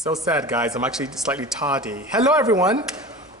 So sad, guys. I'm actually slightly tardy. Hello, everyone.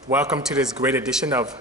Welcome to this great edition of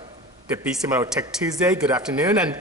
the Bisimoto Tech Tuesday. Good afternoon. And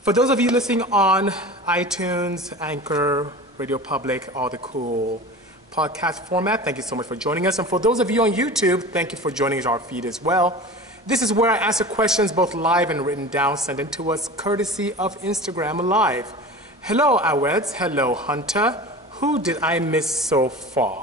for those of you listening on iTunes, Anchor, Radio Public, all the cool podcast format, thank you so much for joining us. And for those of you on YouTube, thank you for joining our feed as well. This is where I answer questions both live and written down, sent in to us courtesy of Instagram Live. Hello, Aweds. Hello, Hunter. Who did I miss so far?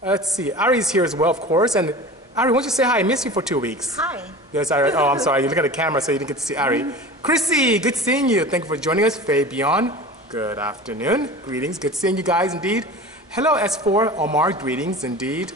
Let's see. Ari's here as well, of course. And Ari, why don't you say hi? I missed you for 2 weeks. Hi. Yes, Ari. Oh, I'm sorry. You look at the camera, so you didn't get to see Ari. Chrissy, good seeing you. Thank you for joining us. Fabian, good afternoon. Greetings. Good seeing you guys, indeed. Hello, S4. Omar, greetings, indeed.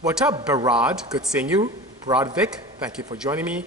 What up, Barad? Good seeing you. Brodvik, thank you for joining me.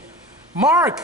Mark,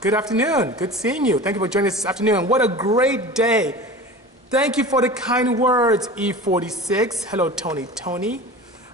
good afternoon. Good seeing you. Thank you for joining us this afternoon. What a great day. Thank you for the kind words, E46. Hello, Tony.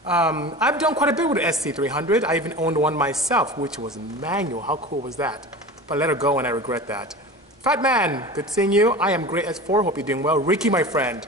I've done quite a bit with the SC300. I even owned one myself, which was manual. How cool was that? But let her go and I regret that. Fat Man, good seeing you. I am great S4. Hope you're doing well. Ricky, my friend,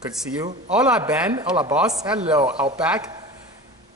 good to see you. Hola, Ben. Hola, boss. Hello, Outback.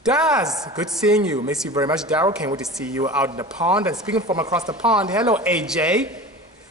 Daz, good seeing you. Miss you very much, Daryl. Can't wait to see you out in the pond. And speaking from across the pond, hello, AJ.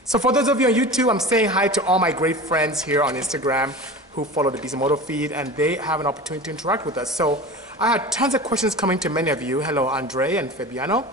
So for those of you on YouTube, I'm saying hi to all my great friends here on Instagram who follow the Bisimoto feed, and they have an opportunity to interact with us. So I had tons of questions coming to many of you. Hello, Andre and Fabiano.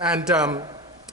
And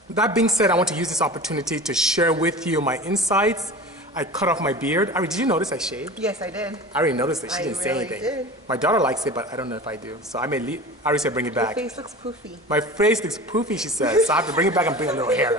that being said, I want to use this opportunity to share with you my insights. I cut off my beard. Ari, did you notice I shaved? Yes, I did. Ari noticed it. She didn't say anything. Did. My daughter likes it, but I don't know if I do. So I may leave. Ari said bring it back. Your face looks poofy. My face looks poofy, she says. So I have to bring it back and bring a little hair.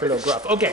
Get a little gruff. Okay.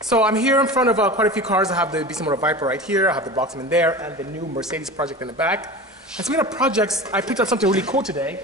So I'm here in front of quite a few cars. I have the Bisimoto Viper right here. I have the Boxman there, and the new Mercedes project in the back. And speaking of projects, I picked up something really cool today.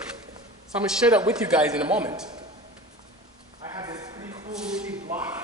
So I'm going to share that with you guys in a moment. I have this pretty cool sleeve block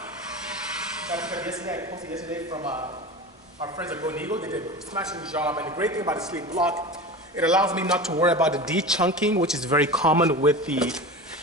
that I picked up yesterday. I posted yesterday from our friends at Go Eagle. They did a smashing job. And the great thing about the sleeve block, it allows me not to worry about the de-chunking, which is very common with the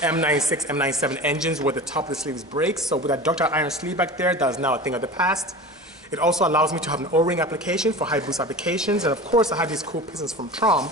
M96, M97 engines where the top of the sleeves breaks. So with that ductile iron sleeve back there, that is now a thing of the past. It also allows me to have an O-ring application for high boost applications. And of course, I have these cool pistons from Trom.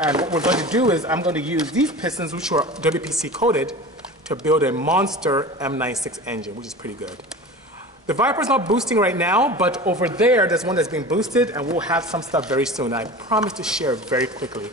And what we're going to do is I'm going to use these pistons, which are WPC coated, to build a monster M96 engine, which is pretty good. The Viper's not boosting right now, but over there's one that's being boosted, and we'll have some stuff very soon. I promise to share very quickly.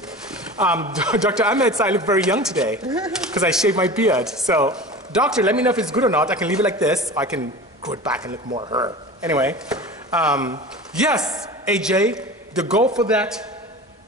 Dr. Ahmed, I look very young today because I shaved my beard. So, doctor, let me know if it's good or not. I can leave it like this. Or I can grow it back and look more her. Anyway, yes, AJ, the goal for that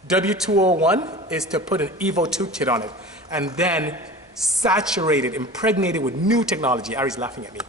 W201 is to put an Evo 2 kit on it and then saturate it, impregnate it with new technology. Ari's laughing at me.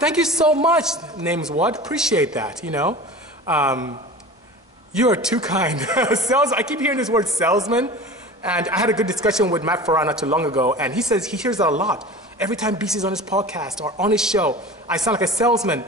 Thank you so much, names what? Appreciate that, you know. You are too kind. I keep hearing this word salesman, and I had a good discussion with Matt Farah not too long ago, and he says he hears that a lot. Every time Bisi's on his podcast or on his show, I sound like a salesman.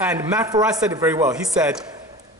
And Matt Farah said it very well. He said,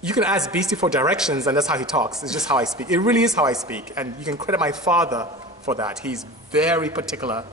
you can ask Bisi for directions, and that's how he talks. It's just how I speak. It really is how I speak, and you can credit my father for that. He's very particular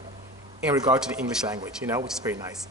in regard to the English language, you know, which is very nice.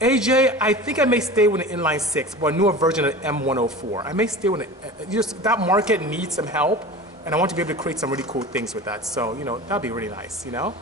AJ, I think I may stay with an inline 6, but a newer version of M104. I may stay with it. That market needs some help, and I want to be able to create some really cool things with that. So, you know, that'd be really nice, you know.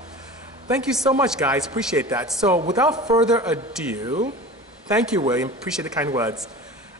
Thank you so much, guys. Appreciate that. So, without further ado, thank you, William. Appreciate the kind words.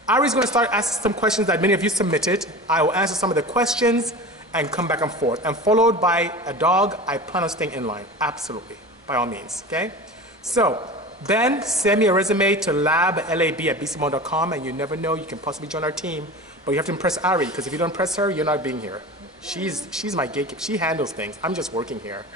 Ari's going to start asking some questions that many of you submitted. I will answer some of the questions and come back and forth. And followed by a dog, I plan on staying in line. Absolutely. By all means, okay? So, Ben, send me a resume to lab@bisimoto.com, and you never know, you can possibly join our team. But you have to impress Ari, because if you don't impress her, you're not being here. She's my gatekeeper. She handles things. I'm just working here.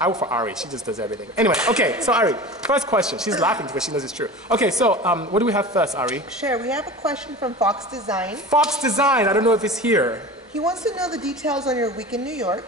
I work for Ari. She just does everything. Anyway, okay, so Ari, first question. She's laughing because she knows it's true. Okay, so what do we have first, Ari? Sure, we have a question from Fox Design. Fox Design, I don't know if it's here. He wants to know the details on your week in New York.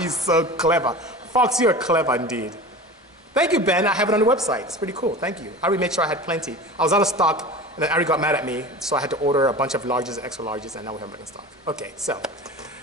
He's so clever. Fox, you're clever indeed. Thank you, Ben. I have it on the website. It's pretty cool. Thank you. Ari made sure I had plenty. I was out of stock, and then Ari got mad at me, so I had to order a bunch of larges, extra larges, and now we have it in stock. Okay, so.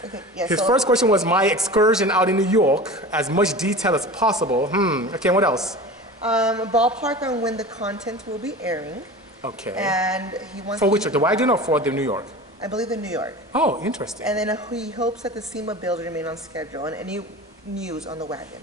Okay, yeah, his first question was my excursion out in New York, as much detail as possible. Okay, what else? Ballpark on when the content will be airing. Okay. And he wants for which, the wagon or for the New York? I believe in New York. Oh, interesting. And then he hopes that the SEMA build remain on schedule and any news on the wagon.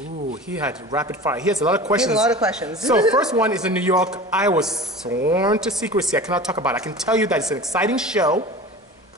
Ooh, he had rapid fire. He has a lot of He questions. has a lot of questions. So first one is in New York. I was sworn to secrecy. I cannot talk about it. I can tell you that it's an exciting show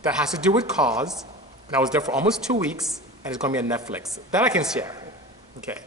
that has to do with cars. And I was there for almost 2 weeks, and it's going to be on Netflix. That I can share. Okay.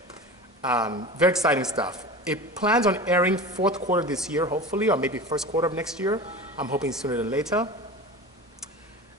Very exciting stuff. It plans on airing fourth quarter this year, hopefully, or maybe first quarter of next year. I'm hoping sooner than later.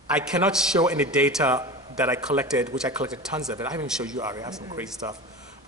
I cannot show any data that I collected, which I collected tons of it. I haven't showed you, Ari. I have some crazy stuff.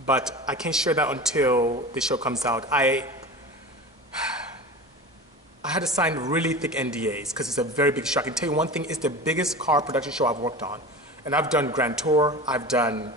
But I can't share that until the show comes out. I had to sign really thick NDAs because it's a very big show. I can tell you one thing, it's the biggest car production show I've worked on. And I've done Grand Tour, I've done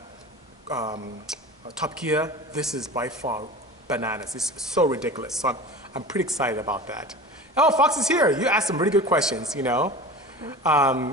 Top Gear. This is by far bananas. It's so ridiculous. So I'm pretty excited about that. Oh, Fox is here. You asked some really good questions, you know.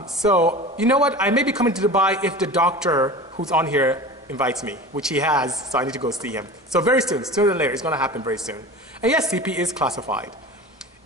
So, you know what? I may be coming to Dubai if the doctor who's on here invites me, which he has, so I need to go see him. So very soon, sooner than later, it's going to happen very soon. And yes, CP is classified.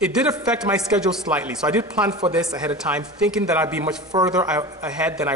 It did affect my schedule slightly, so I did plan for this ahead of time, thinking that I'd be much further ahead than I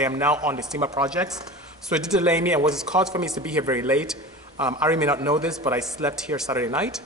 am now on the SEMA projects. So it did delay me, and what it's caused for me is to be here very late. Ari may not know this, but I slept here Saturday night.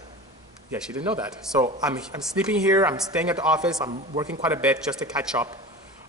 Yeah, she didn't know that. So I'm sleeping here, I'm staying at the office, I'm working quite a bit just to catch up.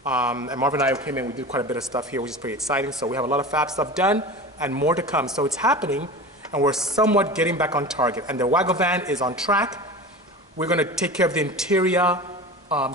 And Marvin and I came in, we did quite a bit of stuff here, which is pretty exciting. So we have a lot of fab stuff done and more to come. So it's happening, and we're somewhat getting back on target. And the Waggle van is on track. We're going to take care of the interior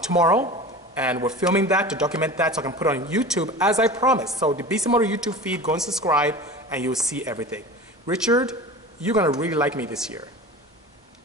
tomorrow, and we're filming that to document that so I can put it on YouTube as I promised. So the Bisimoto YouTube feed, go and subscribe, and you'll see everything. Richard, you're going to really like me this year.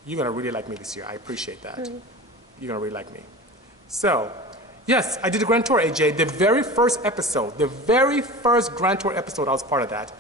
You're going to really like me this year. I appreciate that. You're going to really like me. So, yes, I did the Grand Tour, AJ. The very first episode, the very first Grand Tour episode, I was part of that.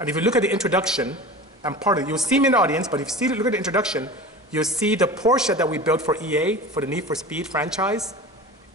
And if you look at the introduction, I'm part of it. You'll see me in the audience, but if you look at the introduction, you'll see the Porsche that we built for EA, for the Need for Speed franchise,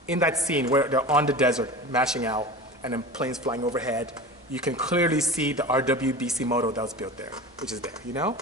in that scene where they're on the desert, mashing out, and then planes flying overhead. You can clearly see the RW Bisimoto that was built there, which is there, you know?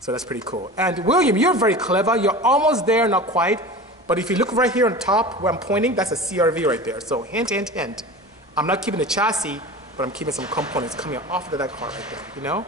So that's pretty cool. And William, you're very clever. You're almost there, not quite. But if you look right here on top where I'm pointing, that's a CRV right there. So hint, hint, hint. I'm not keeping the chassis, but I'm keeping some components coming off of that car right there, you know?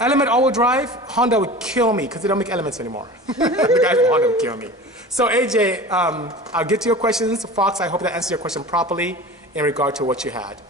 Element all-wheel drive, Honda would kill me because they don't make elements anymore. The guys from Honda would kill me. So AJ, I'll get to your questions. Fox, I hope that answers your question properly in regard to what you had.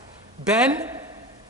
Ben,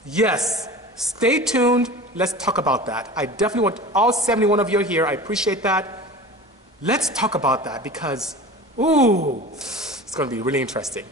yes, stay tuned. Let's talk about that. I definitely want all 71 of you here. I appreciate that. Let's talk about that because, ooh, it's going to be really interesting.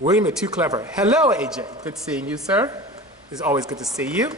William, you're too clever. Hello, AJ. Good seeing you, sir. It's always good to see you.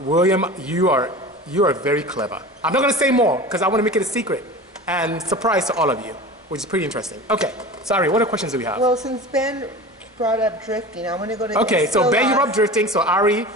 William, you are very clever. I'm not going to say more because I want to make it a secret and surprise to all of you, which is pretty interesting. Okay, sorry, what other questions do we have? Well, since Ben brought up drifting, I want to go to... Okay, so Ben, you brought up drifting, so Ari,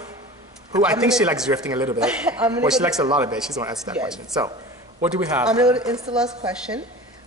who I think she likes drifting a little bit. Well, she likes a lot of it. She's going to answer that question. So, what do we have? I'm going to go to Instala's question.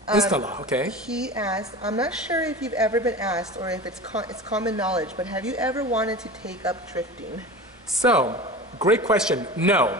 Instala, okay. He asked, I'm not sure if you've ever been asked or if it's common knowledge, but have you ever wanted to take up drifting? So, great question. No,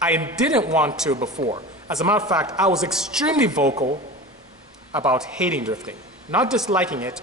I didn't want to before. As a matter of fact, I was extremely vocal about hating drifting. Not disliking it,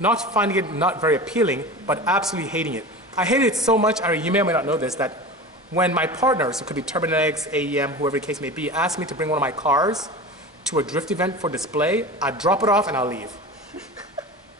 not finding it not very appealing, but absolutely hating it. I hated it so much, you may or may not know this, that when my partners, it could be Turbonetics, AEM, whoever the case may be, asked me to bring one of my cars to a drift event for display, I'd drop it off and I'll leave.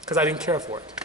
Because I didn't care for it.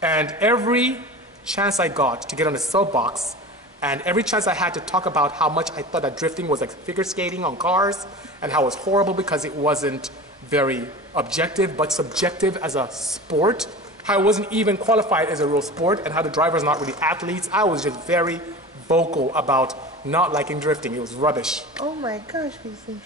And every chance I got to get on the soapbox, and every chance I had to talk about how much I thought that drifting was like figure skating on cars, and how it was horrible because it wasn't very objective, but subjective as a sport, how it wasn't even qualified as a real sport, and how the drivers are not really athletes. I was just very vocal about not liking drifting. It was rubbish. Oh my gosh, Bisi.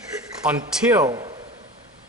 Until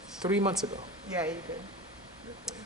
3 months ago. Yeah, you did.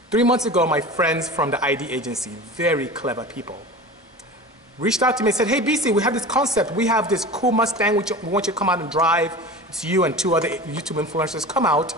3 months ago, my friends from the ID agency, very clever people, reached out to me and said, hey, Bisi, we have this concept. We have this cool Mustang which we want you to come out and drive. It's you and 2 other YouTube influencers. Come out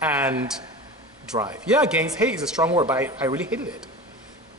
and drive. Yeah, gangs, hate is a strong word, but I really hated it.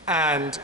And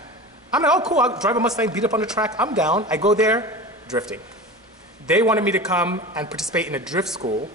I'm like, oh, cool, I'll drive a Mustang, beat up on the track. I'm down. I go there, drifting. They wanted me to come and participate in a drift school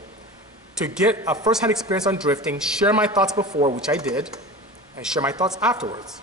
to get a first-hand experience on drifting, share my thoughts before, which I did, and share my thoughts afterwards,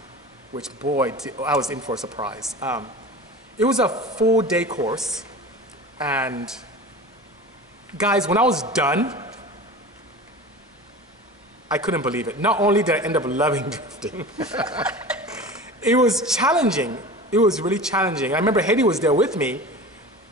which, boy, I was in for a surprise. It was a full-day course, and guys, when I was done, I couldn't believe it. Not only did I end up loving drifting, it was challenging. It was really challenging. I remember Haiti was there with me,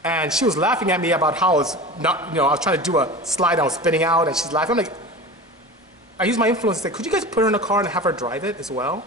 and she was laughing at me about how I was not, I was trying to do a slide, I was spinning out, and she's laughing. I'm like, I used my influence to say, could you guys put her in a car and have her drive it as well?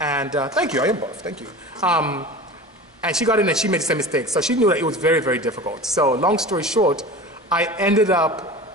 And thank you, I am both, thank you. And she got in and she made the same mistake. So she knew that it was very, very difficult. So long story short, I ended up,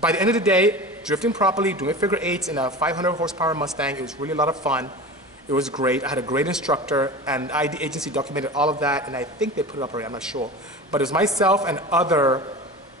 by the end of the day, drifting properly, doing figure eights in a 500 horsepower Mustang. It was really a lot of fun. It was great. I had a great instructor, and the agency documented all of that, and I think they put it up already, I'm not sure. But it was myself and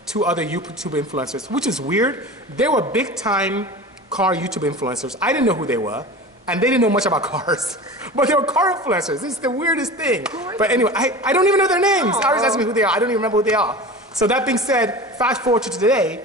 two other YouTube influencers, which is weird. They were big-time car YouTube influencers. I didn't know who they were, and they didn't know much about cars. But they were car influencers. This is the weirdest thing. But anyway, I don't even know their names. I always ask me who they are. I don't even remember who they are. So that being said, fast forward to today,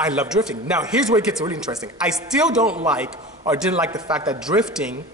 I love drifting. Now, here's where it gets really interesting. I still don't like or didn't like the fact that drifting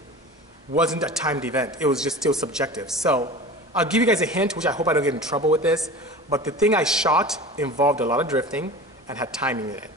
wasn't a timed event. It was just still subjective. So I'll give you guys a hint, which I hope I don't get in trouble with this, but the thing I shot involved a lot of drifting and had timing in it.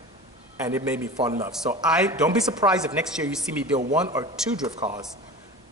And it made me fall in love. So don't be surprised if next year you see me build 1 or 2 drift cars,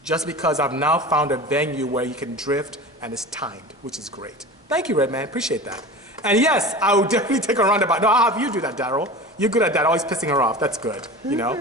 just because I've now found a venue where you can drift and it's timed, which is great. Thank you, Redman, appreciate that. And yes, I will definitely take a roundabout. No, I'll have you do that, Daryl. You're good at that, always pissing her off, that's good, you know?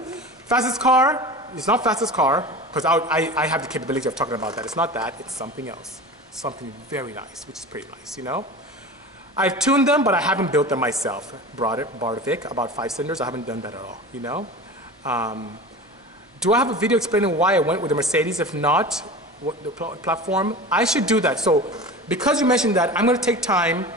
Fastest car, it's not fastest car, because I have the capability of talking about that. It's not that, it's something else. Something very nice, which is pretty nice, you know? I've tuned them, but I haven't built them myself. Bardovic, about 5 cylinders, I haven't done that at all, you know? Do I have a video explaining why I went with the Mercedes? If not, what the platform? I should do that. So, because you mentioned that, I'm gonna take time,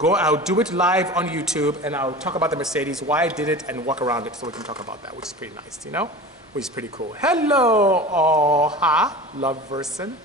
I'll do it live on YouTube, and I'll talk about the Mercedes, why I did it, and walk around it so we can talk about that, which is pretty nice, you know? Which is pretty cool. Hello, Iverson,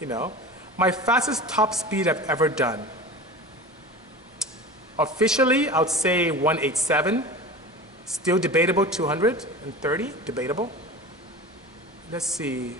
you know? My fastest top speed I've ever done. Officially, I would say 187. Still debatable, 230, debatable. Let's see.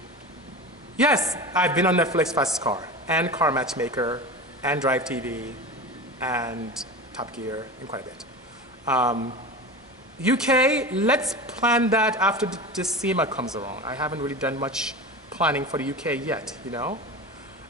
Yes, I've been on Netflix Fastest Car, and Car Matchmaker, and Drive TV, and Top Gear, and quite a bit. UK, let's plan that after the SEMA comes along. I haven't really done much planning for the UK yet, you know?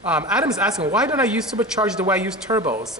Adam is asking, why don't I use superchargers the way I use turbos?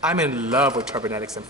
I'm in love with turbonetics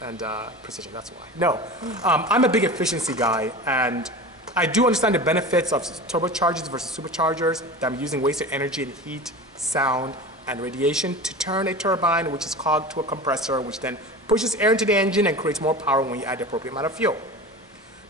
and precision, that's why. No, I'm a big efficiency guy, and I do understand the benefits of turbochargers versus superchargers, that I'm using wasted energy and heat, sound, and radiation to turn a turbine, which is clogged to a compressor, which then pushes air into the engine and creates more power when you add the appropriate amount of fuel.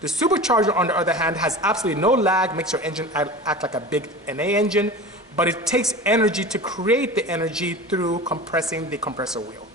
The supercharger, on the other hand, has absolutely no lag, makes your engine act like a big NA engine, but it takes energy to create the energy through compressing the compressor wheel.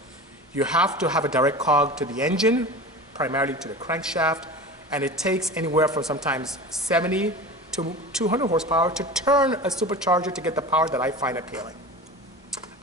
You have to have a direct cog to the engine, primarily to the crankshaft, and it takes anywhere from sometimes 70 to 200 horsepower to turn a supercharger to get the power that I find appealing.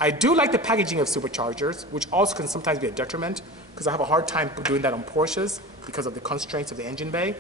I do like the packaging of superchargers, which also can sometimes be a detriment, because I have a hard time doing that on Porsches because of the constraints of the engine bay.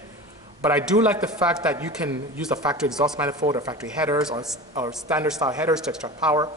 But I do like the fact that you can use a factory exhaust manifold or factory headers or standard style headers to extract power.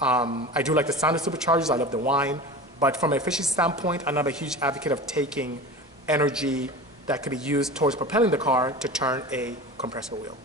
I do like the sound of superchargers, I love the whine. But from an efficiency standpoint, I'm not a huge advocate of taking energy that could be used towards propelling the car to turn a compressor wheel.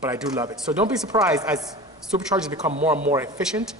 But I do love it. So don't be surprised as superchargers become more and more efficient,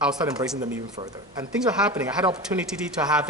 I'll start embracing them even further. And things are happening. I had an opportunity to have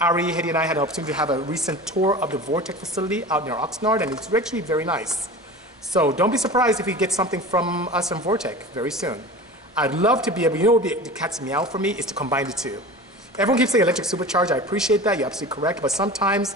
Ari, Hedy, and I had an opportunity to have a recent tour of the Vortec facility out near Oxnard, and it's actually very nice. So don't be surprised if you get something from us in Vortec very soon. I'd love to be able, you know what the cat's meow for me is to combine the two. Everyone keeps saying electric supercharger, I appreciate that, you're absolutely correct, but sometimes,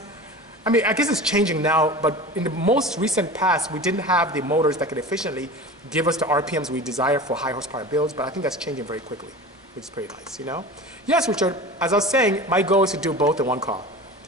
I mean, I guess it's changing now, but in the most recent past, we didn't have the motors that could efficiently give us the RPMs we desire for high horsepower builds, but I think that's changing very quickly, which is pretty nice, you know? Yes, Richard, as I was saying, my goal is to do both in one car.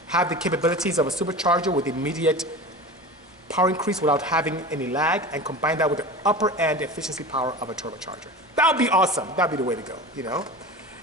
Have the capabilities of a supercharger with immediate power increase without having any lag, and combine that with the upper end efficiency power of a turbocharger. That would be awesome. That would be the way to go, you know?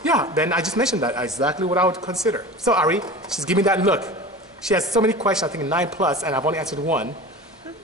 Yeah, then I just mentioned that. Exactly what I would consider. So Ari, she's giving that look. She has so many questions, I think 9 plus, and I've only answered 1.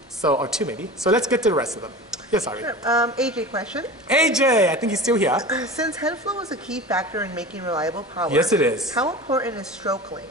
So, or 2 maybe. So let's get to the rest of them. Yes, Ari. Sure. AJ question. AJ, I think he's still here. Since headflow is a key factor in making reliable power, Yes, it is. How important is stroke length?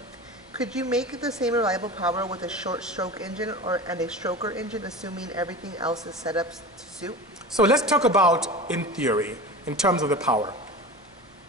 Could you make the same reliable power with a short stroke engine and a stroker engine, assuming everything else is set up to suit? So let's talk about, in theory, in terms of the power.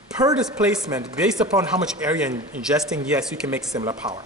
Per displacement, based upon how much area you're ingesting, yes, you can make similar power.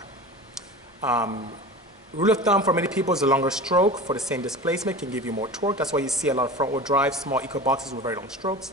Rule of thumb for many people is a longer stroke for the same displacement can give you more torque. That's why you see a lot of front-wheel drive, small eco boxes with very long strokes.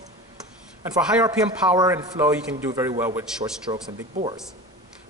And for high RPM power and flow, you can do very well with short strokes and big bores.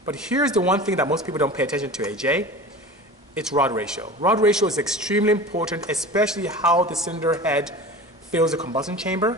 But here's the one thing that most people don't pay attention to, AJ. It's rod ratio. Rod ratio is extremely important, especially how the cylinder head fills the combustion chamber.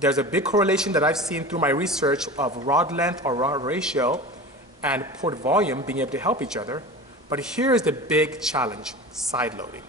There's a big correlation that I've seen through my research of rod length or rod ratio and port volume being able to help each other. But here's the big challenge, side loading.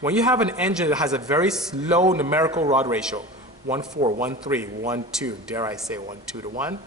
When you have an engine that has a very slow numerical rod ratio, 1.4, 1.3, 1.2, dare I say 1.2 to 1,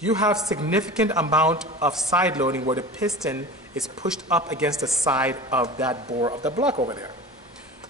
you have significant amount of side loading where the piston is pushed up against the side of that bore of the block over there.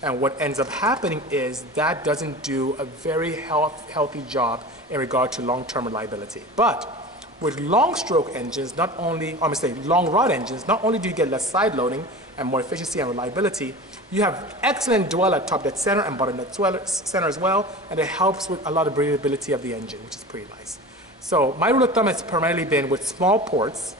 And what ends up happening is that doesn't do a very healthy job in regard to long-term reliability. But with long stroke engines, long rod engines, not only do you get less side loading and more efficiency and reliability, you have excellent dwell at top dead center and bottom dead center as well, and it helps with a lot of breathability of the engine, which is pretty nice. So my rule of thumb has primarily been with small ports.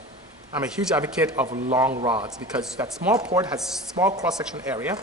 I'm a huge advocate of long rods because that small port has small cross-section area,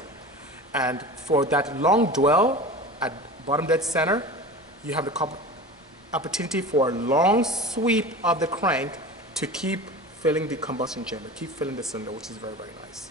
and for that long dwell at bottom dead center, you have the opportunity for a long sweep of the crank to keep filling the combustion chamber, keep filling the cylinder, which is very, very nice.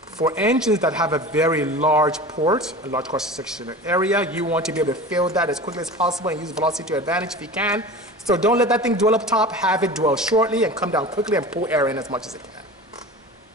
For engines that have a very large port, a large cross-section area, you want to be able to fill that as quickly as possible and use velocity to your advantage if you can. So don't let that thing dwell up top, have it dwell shortly and come down quickly and pull air in as much as it can.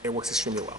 It works extremely well.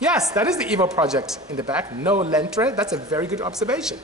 Yes, that is the Evo project in the back. No Lentre. That's a very good observation.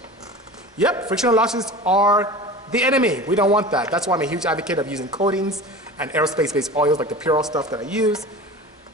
Yep, frictional losses are the enemy. We don't want that. That's why I'm a huge advocate of using coatings and aerospace-based oils like the Purell stuff that I use.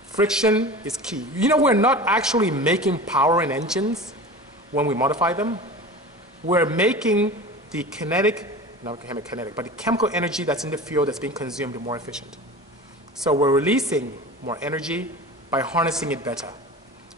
Friction is key. You know, we're not actually making power in engines when we modify them. We're making the but the chemical energy that's in the fuel that's being consumed more efficient. So we're releasing more energy by harnessing it better.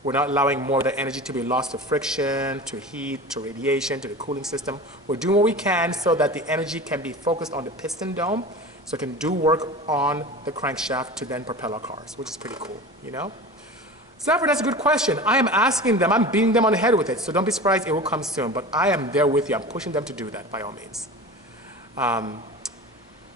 We're not allowing more of the energy to be lost to friction, to heat, to radiation, to the cooling system. We're doing what we can so that the energy can be focused on the piston dome, so it can do work on the crankshaft to then propel our cars, which is pretty cool, you know? Zephyr, that's a good question. I am asking them, I'm beating them on the head with it, so don't be surprised, it will come soon, but I am there with you. I'm pushing them to do that, by all means.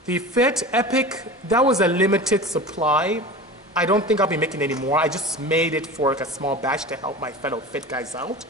The Fit Epic, that was a limited supply. I don't think I'll be making any more. I just made it for like a small batch to help my fellow Fit guys out.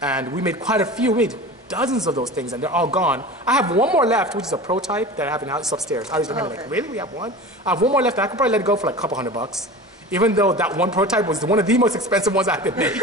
And we made quite a few. We made dozens of those things, and they're all gone. I have one more left, which is a prototype that I have in house upstairs. I was like, really? We have one? I have one more left. I could probably let it go for like a couple $100, even though that one prototype was one of the most expensive ones I had to make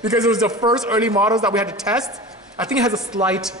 because it was the first early models that we had to test. I think it has a slight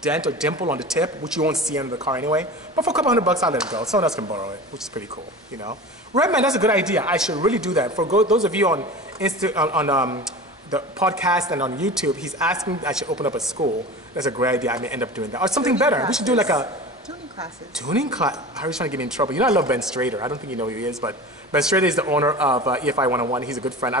dent or dimple on the tip, which you won't see under the car anyway. But for a couple $100, I'll let it go. Someone else can borrow it, which is pretty cool, you know. Redman, that's a good idea. I should really do that. For those of you on the podcast and on YouTube, he's asking I should open up a school. That's a great idea. I may end up doing that. Or something better. Classes. We should do like a tuning classes. Tuning class. How are you trying to get me in trouble? You know I love Ben Strader. I don't think you know who he is, but Ben Strader is the owner of EFI 101. He's a good friend. I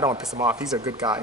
don't want to piss him off. He's a good guy.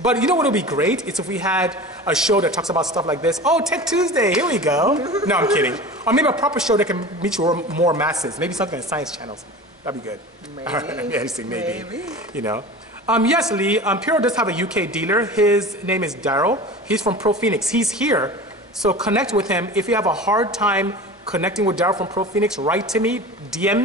But you know what would be great? It's if we had a show that talks about stuff like this. Oh, Tech Tuesday. Here we go. No, I'm kidding. Or maybe a proper show that can reach more masses. Maybe something on science channels. That'd be good. Maybe. Yeah, maybe. You know. Yes, Lee. Puro does have a UK dealer. His name is Daryl. He's from Pro Phoenix. He's here. So connect with him. If you have a hard time connecting with Daryl from Pro Phoenix, write to me, DM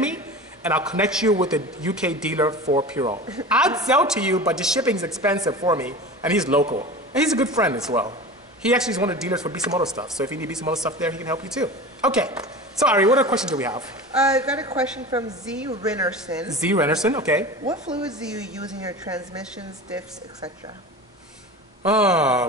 me, and I'll connect you with a UK dealer for Puro. I'd sell to you, but the shipping's expensive for me, and he's local. And he's a good friend as well. He actually is one of the dealers for Bisimoto stuff. So if you need Bisimoto stuff there, he can help you too. Okay. So Ari, what other questions do we have? I got a question from Z. Rennerson. Z. Rennerson, okay. What fluids do you use in your transmissions, diffs, etc.?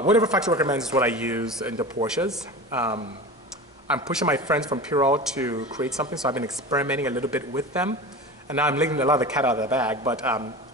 Whatever factory recommends is what I use in the Porsches. I'm I'm pushing my friends from Purell to create something, so I've been experimenting a little bit with them. And now I'm letting a lot of the cat out of the bag, but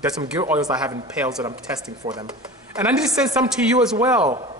there's some gear oils I have in pails that I'm testing for them. And I need to send some to you as well,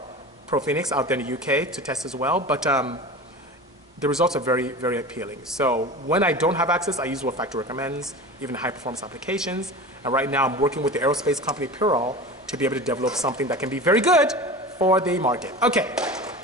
Pro Phoenix, out there in the UK to test as well. But the results are very, very appealing. So when I don't have access, I use what factory recommends, even high performance applications. And right now I'm working with the aerospace company Purell to be able to develop something that can be very good for the market. Okay,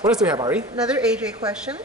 what else do we have, Ari? Another AJ question.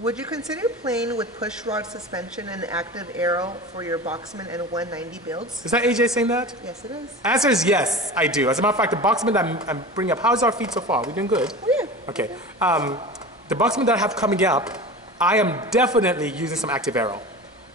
Would you consider playing with push rod suspension and active aero for your Boxman and 190 builds? Is that AJ saying that? Yes, it is. Answer is yes, I do. As a matter of fact, the Boxman that I'm bringing up, how's our feet so far? We doing good? Oh, yeah. Okay. The Boxman that I have coming up, I am definitely using some active aero.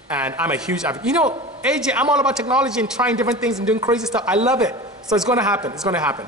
And I'm a huge advocate. You know, AJ, I'm all about technology and trying different things and doing crazy stuff. I love it. So it's going to happen. It's going to happen.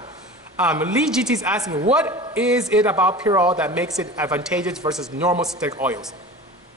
Lee GT is asking, what is it about Purell that makes it advantageous versus normal synthetic oils?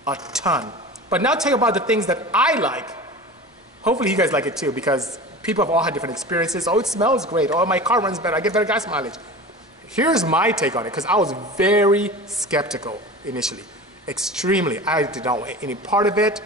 A ton. But now tell you about the things that I like. Hopefully you guys like it too, because people have all had different experiences. Oh, it smells great. Oh, my car runs better. I get better gas mileage. Here's my take on it, because I was very skeptical initially. Extremely. I did not want any part of it.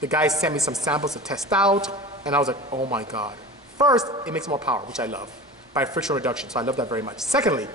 The guys sent me some samples to test out, and I was like, oh my God. First, it makes more power, which I love, by friction reduction, so I love that very much. Secondly,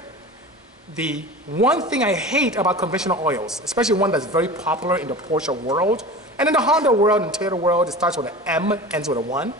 the one thing I hate about conventional oils, especially one that's very popular in the Porsche world, and in the Honda world and Toyota world, it starts with an M, ends with a 1.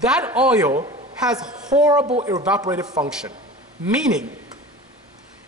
That oil has horrible evaporative function, meaning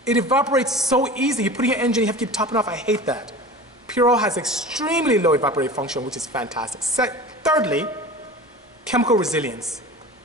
it evaporates so easy. You put in your engine, you have to keep topping off. I hate that. Purell has extremely low evaporative function, which is fantastic. Thirdly, chemical resilience.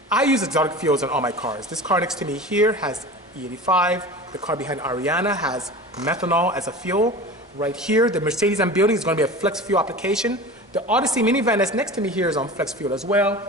I use exotic fuels on all my cars. This car next to me here has E85. The car behind Ariana has methanol as a fuel. Right here, the Mercedes I'm building is going to be a flex fuel application. The Odyssey minivan that's next to me here is on flex fuel as well.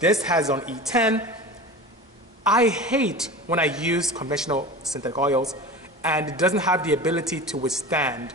This has on E10. I hate when I use conventional synthetic oils and it doesn't have the ability to withstand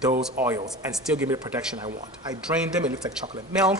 those oils and still give me the protection I want. I drain them, it looks like chocolate milk.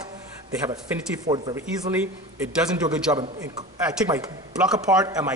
They have affinity for it very easily. It doesn't do a good job. I take my block apart and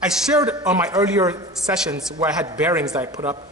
I shared on my earlier sessions where I had bearings that I put up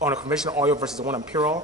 on a conventional oil versus the one on Purell.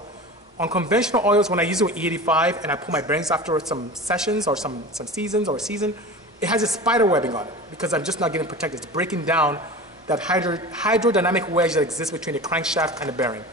On conventional oils, when I use it with E85 and I pull my bearings after some sessions or some seasons or a season, it has a spider webbing on it because I'm just not getting protected. It's breaking down that hydrodynamic wedge that exists between the crankshaft and the bearing.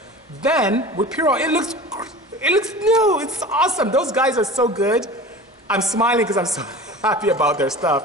Then with Purell, it looks new. It's awesome. Those guys are so good. I'm smiling because I'm so happy about their stuff.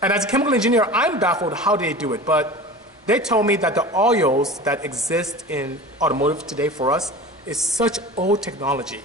And as a chemical engineer, I'm baffled how they do it. But they told me that the oils that exist in automotive today for us is such old technology.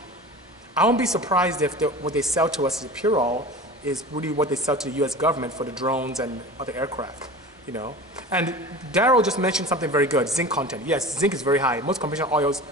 I won't be surprised if what they sell to us as Purell is really what they sell to the U.S. government for the drones and other aircraft, you know. And Daryl just mentioned something very good, zinc content. Yes, zinc is very high. Most conventional oils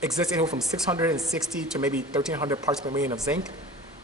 exist anywhere from 660 to maybe 1,300 parts per million of zinc.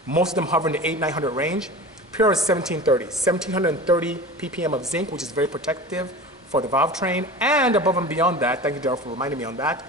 Most of them hover in the 800-900 range. Pure is 1730 ppm of zinc, which is very protective for the valve train. And above and beyond that, thank you, Daryl, for reminding me on that,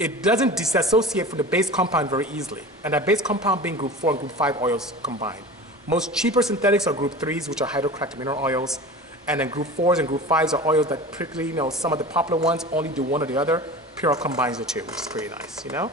it doesn't disassociate from the base compound very easily. And that base compound being group 4 and group 5 oils combined. Most cheaper synthetics are group 3s, which are hydrocracked mineral oils. And then group 4s and group 5s are oils that particularly, you know, some of the popular ones only do one or the other. Purell combines the two, which is pretty nice, you know?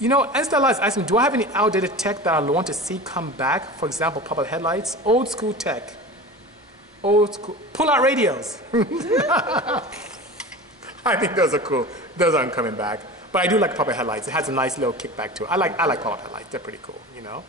You know, Estella is asking, do I have any outdated tech that I want to see come back? For example, pop-up headlights, old school tech, old school, pull-out radios. I think those are cool. Those aren't coming back. But I do like pop-up headlights. It has a nice little kickback to it. I like pop-up headlights. They're pretty cool, you know?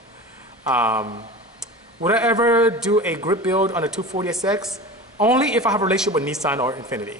Would I ever do a grip build on a 240SX? Only if I have a relationship with Nissan or Infiniti.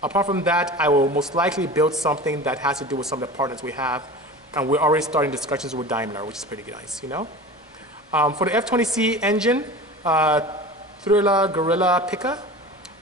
Apart from that, I will most likely build something that has to do with some of the partners we have. And we're already starting discussions with Daimler, which is pretty nice, you know? For the F20C engine, Thrilla, Gorilla, Pika,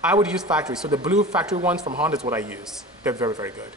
I would use factory. So the blue factory ones from Honda is what I use. They're very, very good.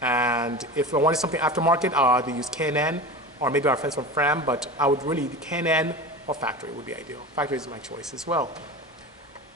And if I wanted something aftermarket, I'll either use K&N or maybe our friends from Fram, but I would really, K&N or factory would be ideal. Factory is my choice as well.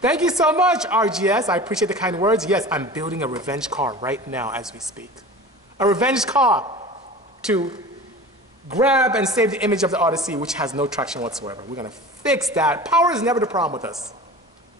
Thank you so much, RGS. I appreciate the kind words. Yes, I'm building a revenge car right now as we speak. A revenge car to grab and save the image of the Odyssey, which has no traction whatsoever. We're going to fix that. Power is never the problem with us.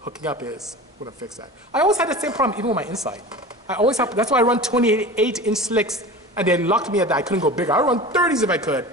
Hooking up is. We're going to fix that. I always had the same problem even with my Insight. I always have, that's why I run 28-inch slicks, and they locked me at that. I couldn't go bigger. I run 30s if I could.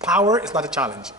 Power is not a challenge.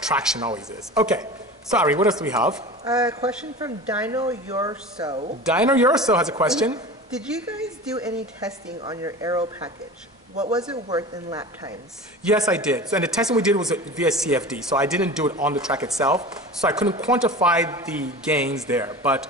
Traction always is. Okay, sorry, what else do we have? A question from Dino Yorso. Dino Yorso has a question. Did you guys do any testing on your aero package? What was it worth in lap times? Yes, I did. So, and the testing we did was via CFD, so I didn't do it on the track itself, so I couldn't quantify the gains there. But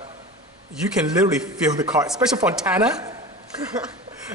you can literally feel the car, especially Fontana,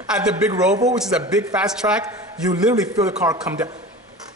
at the big Roval, which is a big fast track, you literally feel the car come down.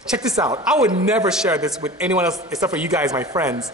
Check this out. I would never share this with anyone else except for you guys, my friends.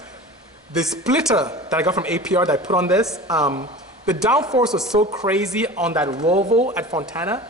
The splitter that I got from APR that I put on this, the downforce was so crazy on that Roval at Fontana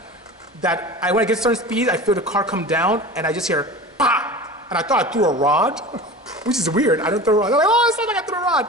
that when I get certain speed, I feel the car come down and I just hear, pop! And I thought I threw a rod, which is weird. I don't throw a rod. I'm like, oh, it sounds like I threw a rod.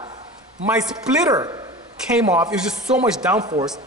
My splitter came off. It was just so much downforce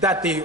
that the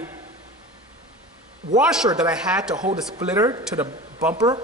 washer that I had to hold the splitter to the bumper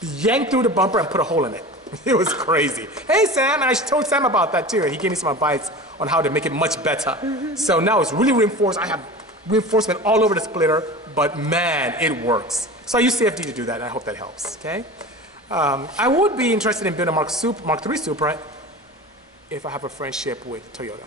yanked through the bumper and put a hole in it. It was crazy. Hey, Sam, and I told Sam about that too. He gave me some advice on how to make it much better. So now it's really reinforced. I have reinforcement all over the splitter, but man, it works. So I use CFD to do that, and I hope that helps, okay? I would be interested in building a Mark III Supra if I have a friendship with Toyota.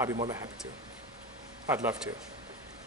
I'd be more than happy to. I'd love to.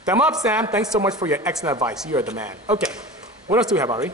Thumb up, Sam. Thanks so much for your excellent advice. You are the man. Okay, what else do we have, Ari?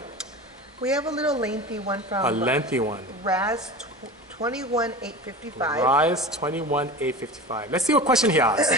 We have a little lengthy one from A lengthy one. Raz 21855. Rise 21855. Let's see what question he has.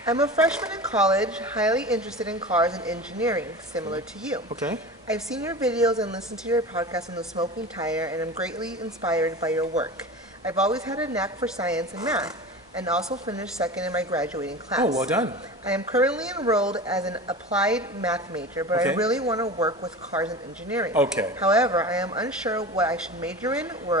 I'm a freshman in college, highly interested in cars and engineering, similar to you. Okay. I've seen your videos and listened to your podcast on the smoking tire, and I'm greatly inspired by your work. I've always had a knack for science and math, and also finished second in my graduating class. Oh, well done. I am currently enrolled as an applied math major, but Okay. I really want to work with cars and engineering. Okay. However, I am unsure what I should major in, where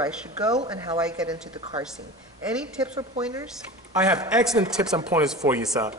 I should go, and how I get into the car scene. Any tips or pointers? I have excellent tips and pointers for you, sir.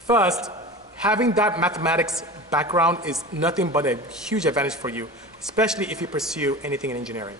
First, having that mathematics background is nothing but a huge advantage for you, especially if you pursue anything in engineering.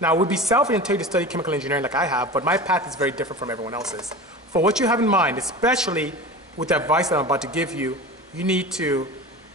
Now, it would be selfish to tell you to study chemical engineering like I have, but my path is very different from everyone else's. For what you have in mind, especially with the advice that I'm about to give you, you need to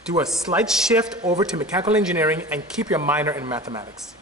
do a slight shift over to mechanical engineering and keep your minor in mathematics.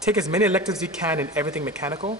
Take as many electives as you can in everything mechanical.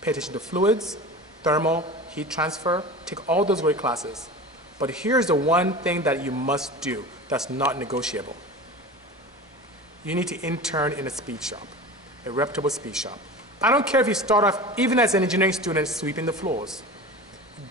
Pay attention to fluids, thermal, heat transfer. Take all those great classes. But here's the one thing that you must do that's not negotiable. You need to intern in a speed shop, a reputable speed shop. I don't care if you start off, even as an engineering student, sweeping the floors.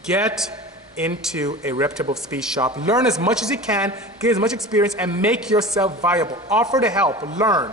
Get into a reputable speed shop. Learn as much as you can, get as much experience, and make yourself viable. Offer to help, learn.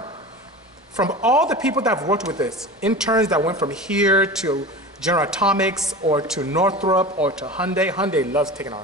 From all the people that have worked with this, interns that went from here to General Atomics or to Northrop or to Hyundai. Hyundai loves taking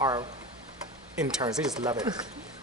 our interns, they just love it.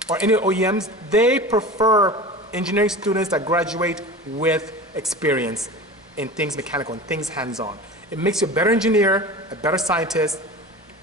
Or any OEMs, they prefer engineering students that graduate with experience in things mechanical and things hands-on. It makes you a better engineer, a better scientist.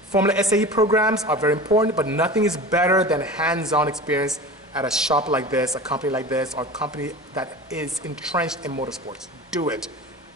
Formula SAE programs are very important, but nothing is better than hands-on experience at a shop like this, a company like this, or a company that is entrenched in motorsports. Do it.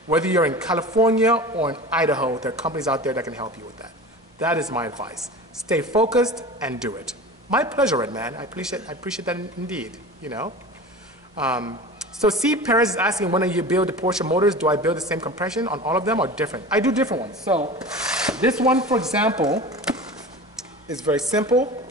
Whether you're in California or in Idaho, there are companies out there that can help you with that. That is my advice. Stay focused and do it. My pleasure, Red Man. I appreciate that indeed, you know. So C. Perez is asking, when you build the Porsche motors, do I build the same compression on all of them or different? I do different ones. So this one, for example, is very simple.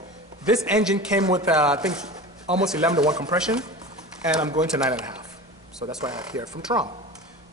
This engine came with, I think, almost 11-to-1 compression, and I'm going to 9.5. So that's what I have here from Trom.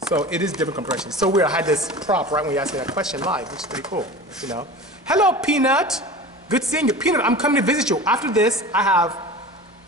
So it is different compression. So weird, I had this prop right when you asked me that question live, which is pretty cool, you know. Hello, Peanut. Good seeing you. Peanut, I'm coming to visit you. After this, I have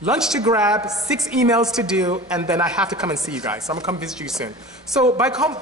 lunch to grab, 6 emails to do, and then I have to come and see you guys. So I'm gonna come visit you soon. So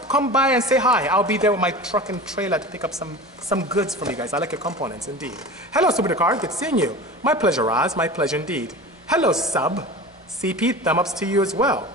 come by and say hi. I'll be there with my truck and trailer to pick up some goods from you guys. I like your components, indeed. Hello, Supercar. Good seeing you. My pleasure, Raz. My pleasure indeed. Hello, Sub. CP, thumb ups to you as well.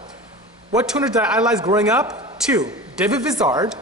What tuners did I idolize growing up? 2. David Vizard.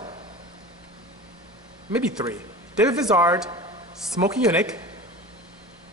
Maybe 3. David Vizard, Smokey Unick,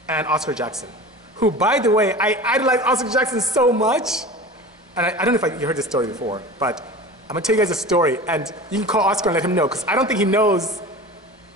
and Oscar Jackson. Who, by the way, I idolize Oscar Jackson so much. And I don't know if you heard this story before, but I'm gonna tell you guys a story, and you can call Oscar and let him know, because I don't think he knows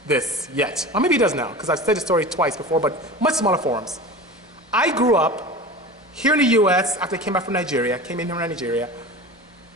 this yet. Or maybe he does now, because I've said the story twice before, but much smaller forums. I grew up here in the US after I came back from Nigeria, came in here from Nigeria,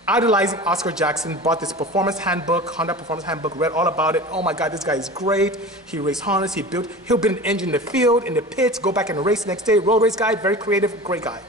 idolizing Oscar Jackson, bought this performance handbook, Honda performance handbook, read all about it. Oh my God, this guy is great. He raced Hondas, he'll build an engine in the field, in the pits, go back and race the next day, road race guy, very creative, great guy.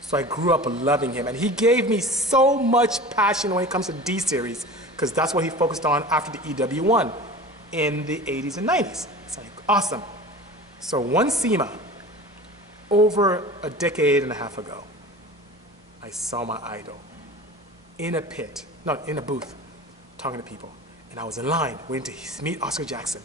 So I grew up loving him, and he gave me so much passion when it comes to D-Series, because that's what he focused on after the EW1 in the 80s and 90s. It's like, awesome. So one SEMA, over a decade and a half ago, I saw my idol in a pit, not in a booth, talking to people. And I was in line waiting to meet Oscar Jackson.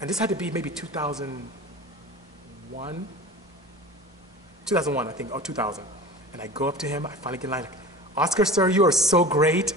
And this had to be maybe 2001, I think, or 2000. And I go up to him, I finally get in line, like, Oscar, sir, you are so great.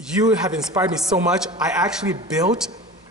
You have inspired me so much. I actually built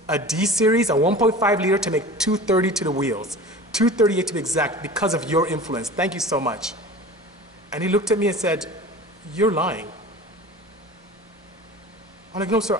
a D-Series, a 1.5 liter to make 230 to the wheels. 238 to be exact, because of your influence. Thank you so much. And he looked at me and said, you're lying. I'm like, no, sir,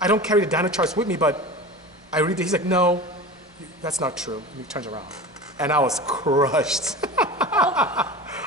I don't carry the dyno charts with me, but I read it. He's like, no, that's not true. And he turns around. And I was crushed.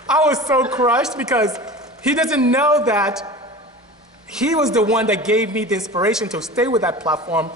I was so crushed because he doesn't know that he was the one that gave me the inspiration to stay with that platform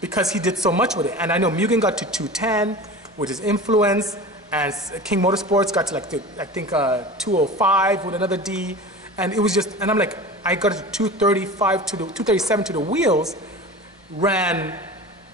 because he did so much with it. And I know Mugen got to 210 with his influence, and King Motorsports got to like, I think 205 with another D. And it was just, and I'm like, I got to 235 to the 237 to the wheels, ran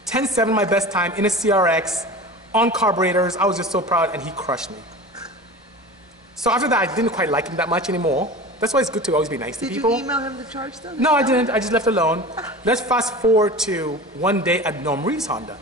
10.7 my best time in a CRX on carburetors. I was just so proud, and he crushed me. So after that, I didn't quite like him that much anymore. That's why it's good to always be nice to people. Did you email him the charge though? No, I didn't. I just left alone. Let's fast forward to one day at Norm Reeves Honda.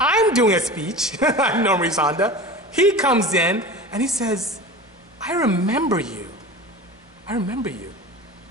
I'm doing a speech at Norm Reeves Honda. He comes in and he says, I remember you. I remember you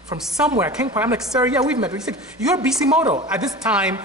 from somewhere. I can't quite. I'm like, sir, yeah, we've met. He's like, you're Bisimoto. At this time,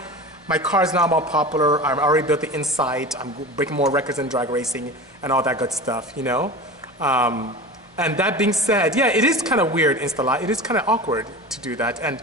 my car is now more popular. I already built the Insight. I'm breaking more records in drag racing and all that good stuff, you know? And that being said, yeah, it is kind of weird, Installa. It is kind of awkward to do that. And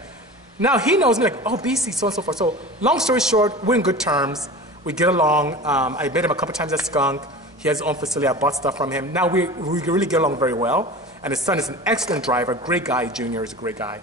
now he knows me like, oh, Bisi, so on and so forth. So long story short, we're in good terms. We get along. I met him a couple times at Skunk. He has his own facility. I bought stuff from him. Now we really get along very well. And his son is an excellent driver, great guy. Junior is a great guy.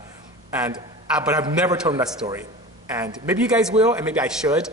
And, but I've never told him that story. And maybe you guys will, and maybe I should.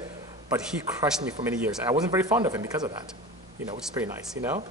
But he crushed me for many years. And I wasn't very fond of him because of that, you know, which is pretty nice, you know?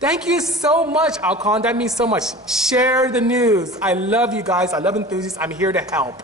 Thank you so much, Alcon. That means so much. Share the news. I love you guys. I love enthusiasts. I'm here to help.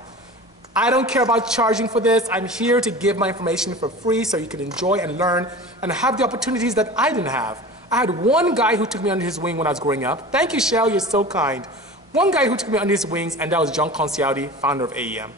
I don't care about charging for this. I'm here to give my information for free so you can enjoy and learn and have the opportunities that I didn't have. I had one guy who took me under his wing when I was growing up. Thank you, Shell. You're so kind. One guy who took me under his wings, and that was John Concialdi, founder of AEM.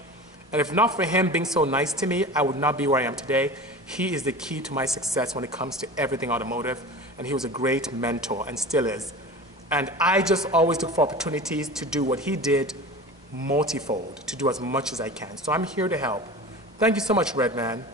And if not for him being so nice to me, I would not be where I am today. He is the key to my success when it comes to everything automotive. And he was a great mentor and still is. And I just always look for opportunities to do what he did multifold, to do as much as I can. So I'm here to help. Thank you so much, Redman.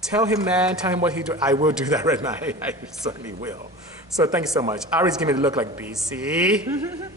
Tell him, man, tell him what he do. I will do that, Redman. I certainly will. So thank you so much. Ari's giving me the look like BC.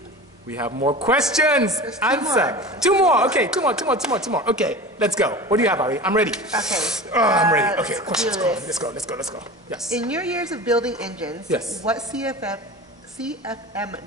We have more questions. Answer. Two more. Okay, two more. Okay, let's go. What do you have, Ari? I'm ready. Okay. Oh, I'm ready. Okay, questions. Let's go. Yes. In your years of building engines, yes, what CFM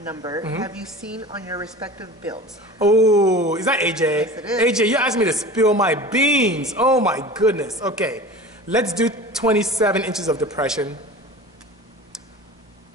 number have you seen on your respective builds? Oh, is that AJ? Yes, it is. AJ, you asked me to spill my beans. Oh my goodness. Okay, let's do 27 inches of depression.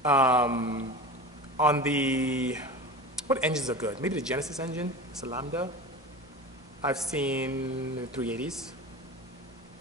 On the, what engines are good? Maybe the Genesis engine, it's a Lambda. I've seen 380s.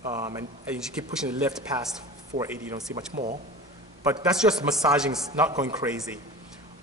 And you keep pushing the lift past 480, you don't see much more. But that's just massaging, not going crazy.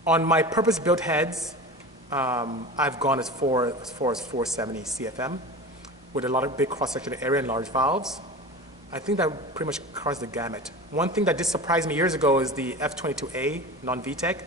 On my purpose-built heads, I've gone as far as 470 CFM with a lot of big cross-sectional area and large valves. I think that pretty much covers the gamut. One thing that did surprise me years ago is the F22A non-VTEC.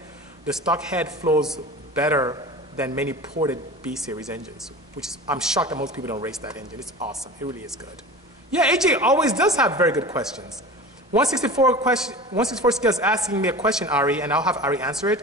The stock head flows better than many ported B-series engines, which is, I'm shocked that most people don't race that engine. It's awesome. It really is good. Yeah, AJ always does have very good questions. 164 scale is asking me a question, Ari, and I'll have Ari answer it.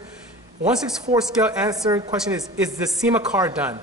164 scale answer question is the SEMA car done?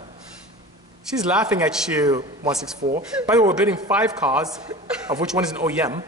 She's laughing at you, 164. By the way, we're bidding 5 cars, of which one is an OEM,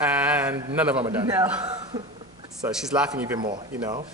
and none of them are done. No. So she's laughing even more, you know.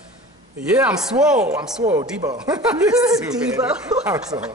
Yeah, I'm swole, Debo. Debo. I'm swole.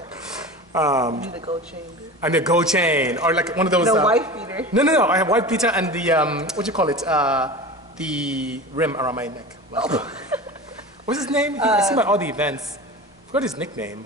You need a gold chain. I need a gold chain, or like one of those. No, wife beater. No, I have wife beater and the, what do you call it? The rim around my neck. What's his name? I see him at all the events. I forgot his nickname.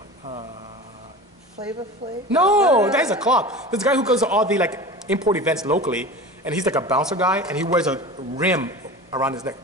Flavor Flav? No, that is a clock. There's a guy who goes to all the like import events locally, and he's like a bouncer guy, and he wears a rim around his neck.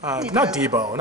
Not Debo.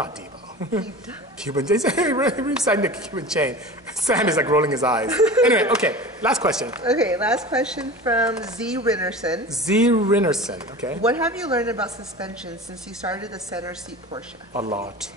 Cuban chain. He's signing the Cuban chain. Sam is like rolling his eyes. Anyway, okay, last question. Okay, last question from Z. Rinnerson. Z. Rinnerson, okay. What have you learned about suspension since you started the center seat Porsche? A lot.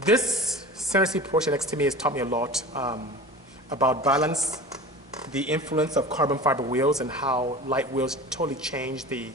This center seat Porsche next to me has taught me a lot about balance, the influence of carbon fiber wheels, and how light wheels totally change the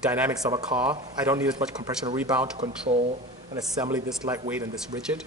dynamics of a car. I don't need as much compression and rebound to control an assembly this lightweight and this rigid.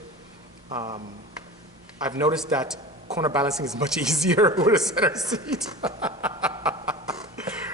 I've noticed that corner balancing is much easier with a center seat,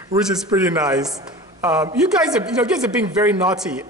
which is pretty nice. You guys are being very naughty.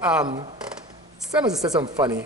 Sam has said something funny.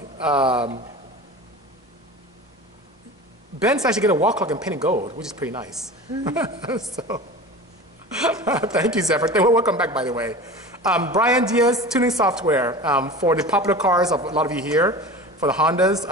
Ben's actually get a wall clock and paint it gold, which is pretty nice. So, thank you, Zephyr. Welcome back, by the way. Brian Diaz, tuning software for the popular cars of a lot of you here, for the Hondas.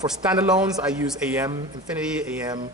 For standalones, I use AM Infinity, AM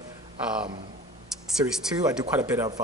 Series 2. I do quite a bit of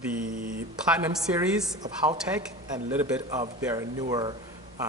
the Platinum series of Haltech and a little bit of their newer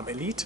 Elite.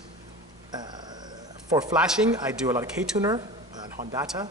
For flashing, I do a lot of K-Tuner and Hondata.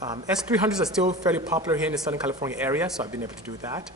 S300s are still fairly popular here in the Southern California area, so I've been able to do that.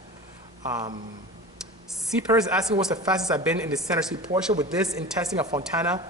CPER is asking what's the fastest I've been in the center seat Porsche. With this, in testing at Fontana,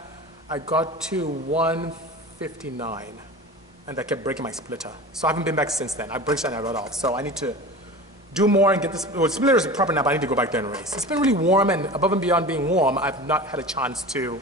I got to 159, and I kept breaking my splitter. So I haven't been back since then. I break that and I wrote off. So I need to do more and get this. Well, splitter is proper now, but I need to go back there and race. It's been really warm, and above and beyond being warm, I've not had a chance to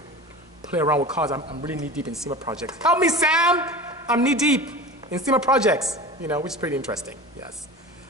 play around with cars. I'm really knee-deep in SEMA projects. Help me, Sam! I'm knee-deep in SEMA projects, which is pretty interesting, yes.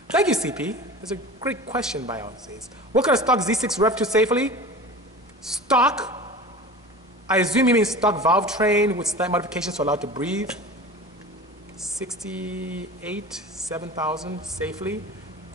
Thank you, CP. That's a great question by all means. What kind of stock Z6 rev to safely? Stock? I assume you mean stock valve train with slight modifications to allow it to breathe. 68, 7,000 safely.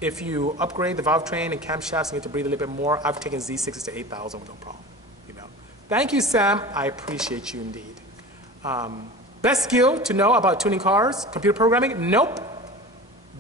If you upgrade the valve train and camshafts and get to breathe a little bit more, I've taken Z6s to 8,000 with no problem. Thank you, Sam. I appreciate you indeed. Best skill to know about tuning cars? Computer programming? Nope.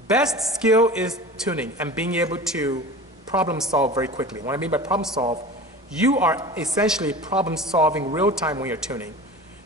Best skill is tuning and being able to problem solve very quickly. What I mean by problem solve, you are essentially problem solving real time when you're tuning.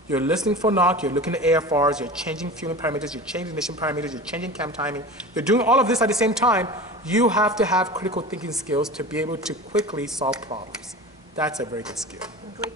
You're listening for knock, you're looking at AFRs, you're changing fueling parameters, you're changing ignition parameters, you're changing cam timing. You're doing all of this at the same time. You have to have critical thinking skills to be able to quickly solve problems. That's a very good skill.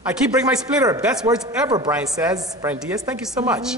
I keep breaking my splitter. Best words ever, Brian says. Brian Diaz, thank you so much.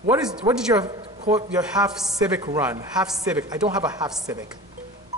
What did your half Civic run? Half Civic. I don't have a half Civic.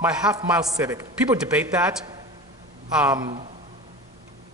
My half-mile Civic. People debate that a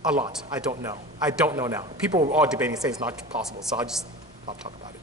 lot. I don't know. I don't know now. People are all debating, say it's not possible, so I'll just not talk about it.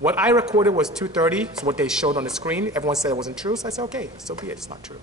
What I recorded was 230, so what they showed on the screen. Everyone said it wasn't true, so I said, okay, so be it. It's not true.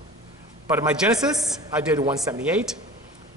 But in my Genesis, I did 178.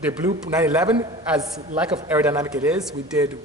The blue 911, as lack of aerodynamic it is, we did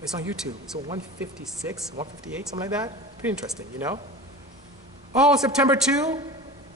it's on YouTube. So 156, 158, something like that. Pretty interesting, Oh, September 2?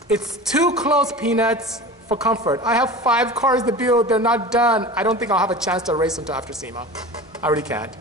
It's too close, Peanuts, for comfort. I have 5 cars to build. They're not done. I don't think I'll have a chance to race until after SEMA. I really can't.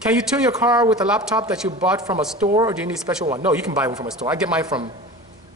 Can you tune your car with a laptop that you bought from a store, or do you need a special one? No, you can buy one from a store. I get mine from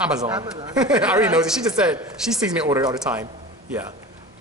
Amazon. I already knows it. She just said, she sees me order all the time. Yeah.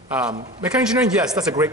Mechanical engineering, yes, that's a great,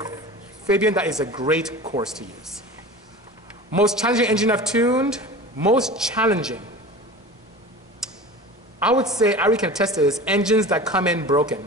Fabian, that is a great course to use. Most challenging engine I've tuned, most challenging. I would say, Ari can attest to this, engines that come in broken.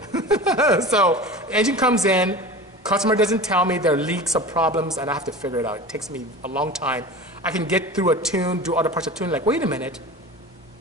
So, engine comes in, customer doesn't tell me there are leaks or problems, and I have to figure it out. It takes me a long time. I can get through a tune, do other parts of tune, like, wait a minute,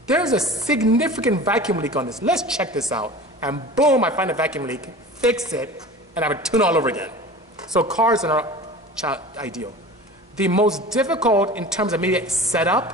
there's a significant vacuum leak on this. Let's check this out. And boom, I find a vacuum leak, fix it, and I have to tune all over again. So cars are not ideal. The most difficult in terms of maybe setup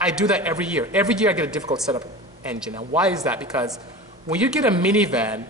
I do that every year. Every year I get a difficult setup engine. And why is that? Because when you get a minivan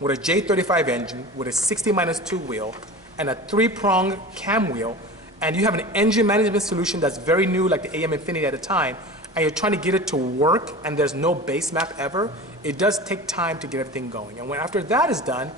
with a J35 engine, with a 60-2 wheel, and a 3-prong cam wheel, and you have an engine management solution that's very new, like the AM Infinity at the time, and you're trying to get it to work, and there's no base map ever, it does take time to get everything going. And when after that is done,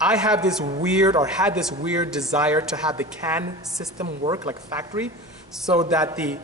I have this weird, or had this weird desire to have the CAN system work like a factory, so that the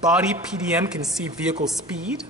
body PDM can see vehicle speed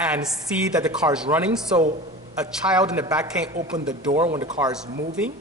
and see that the car is running, so a child in the back can't open the door when the car is moving.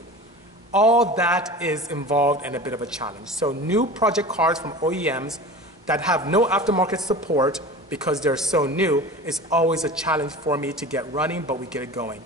All that is involved in a bit of a challenge. So new project cars from OEMs that have no aftermarket support because they're so new is always a challenge for me to get running, but we get it going.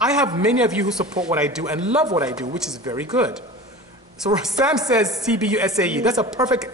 I have many of you who support what I do and love what I do, which is very good. So Sam says CBU SAE. That's a perfect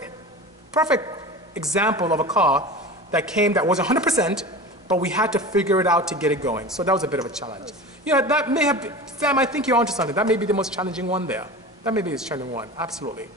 example of a car that was 100%, but we had to figure it out to get it going. So that was a bit of a challenge. Yeah, that may have, Sam, I think you're onto something. That may be the most challenging one there. That may be the challenging one, absolutely.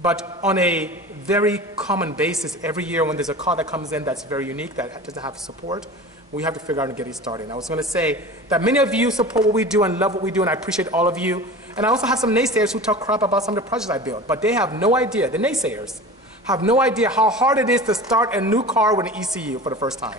But on a very common basis, every year when there's a car that comes in that's very unique, that doesn't have support, we have to figure out and get it started. And I was going to say that many of you support what we do and love what we do, and I appreciate all of you. And I also have some naysayers who talk crap about some of the projects I built, but they have no idea, the naysayers have no idea how hard it is to start a new car with an ECU for the first time.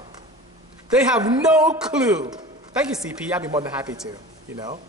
They have no clue. Thank you, CP. I'd be more than happy to, you know.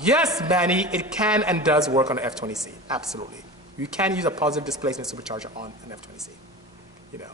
Yes, Manny, it can and does work on an F20C. Absolutely. You can use a positive displacement supercharger on an F20C, you know.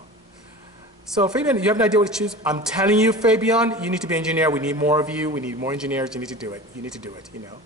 So, Fabian, you have an idea what to choose? I'm telling you, Fabian, you need to be an engineer. We need more of you. We need more engineers. You need to do it. You need to do it, you know.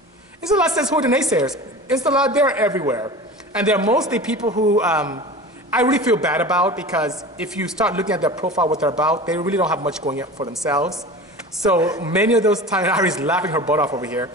It's a lot says who are the naysayers. It's a lot, they're everywhere. And they're mostly people who I really feel bad about, because if you start looking at their profile, what they're about, they really don't have much going for themselves. So many of those times, Ari's laughing her butt off over here.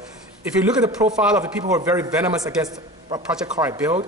If you look at the profile of the people who are very venomous against a project car I build,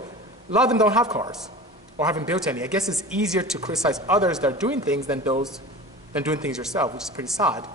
a lot of them don't have cars or haven't built any. I guess it's easier to criticize others that are doing things than doing things yourself, which is pretty sad.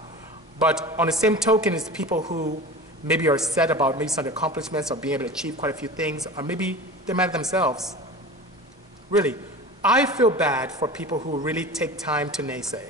But on the same token, it's people who maybe are sad about maybe some of the accomplishments or being able to achieve quite a few things, or maybe they're mad at themselves. Really, I feel bad for people who really take time to naysay.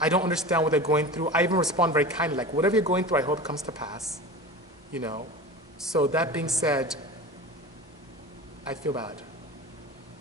I don't understand what they're going through. I even respond very kindly, like, whatever you're going through, I hope it comes to pass, you know. So that being said, I feel bad.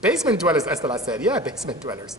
Basement dwellers, Estella said. Yeah, basement dwellers.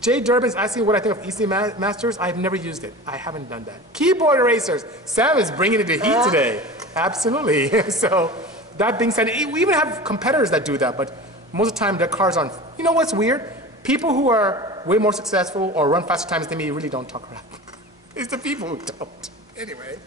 Jay Durbin's asking what I think of EC Masters. I've never used it. I haven't done that. Keyboard erasers. Sam is bringing it to heat today. Absolutely. So that being said, we even have competitors that do that, but most of the time their cars aren't. You know what's weird? People who are way more successful or run faster times than me really don't talk crap. It's the people who don't. Anyway.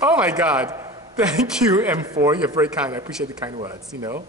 Oh my God. Thank you, M4. You're very kind. I appreciate the kind words, you know.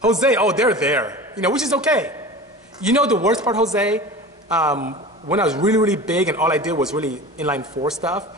Jose, oh, they're there, you know, which is okay. You know the worst part, Jose? When I was really, really big and all I did was really inline 4 stuff,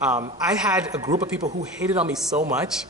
I had a group of people who hated on me so much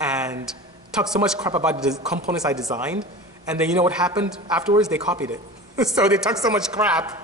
and talked so much crap about the components I designed, and then you know what happened afterwards? They copied it. So they talked so much crap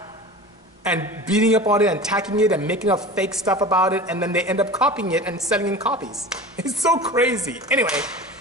and beating up on it and tacking it and making up fake stuff about it, and then they end up copying it and selling in copies. It's so crazy. Anyway,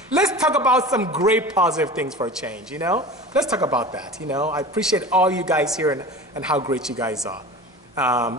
let's talk about some great positive things for a change, you know? Let's talk about that, you know? I appreciate all you guys here and how great you guys are.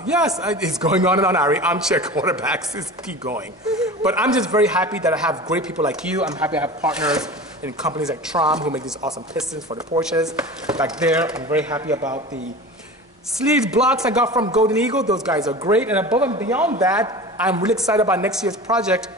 Yes, it's going on and on, Ari. Armchair quarterbacks, just keep going. But I'm just very happy that I have great people like you. I'm happy I have partners in companies like Trom who make these awesome pistons for the Porsches. Back there, I'm very happy about the sleeve blocks I got from Golden Eagle. Those guys are great. And above and beyond that, I'm really excited about next year's project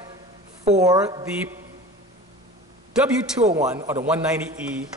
for the W201 or the 190E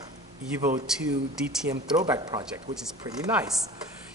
Evo 2 DTM throwback project, which is pretty nice.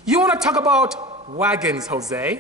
You want to talk about wagons, Jose?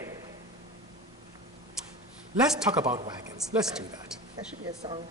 Let's talk about wagons. Let's do that. That should be a song.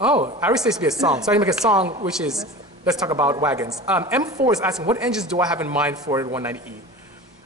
Oh, Ari says it should be a song. So I can make a song which is, let's talk about wagons. M4 is asking, what engines do I have in mind for the 190E?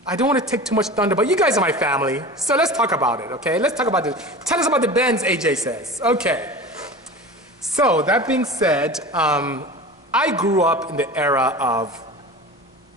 I don't want to take too much thunder, but you guys are my family. So let's talk about it, okay? Let's talk about it. Tell us about the Benz, AJ says. Okay. So that being said, I grew up in the era of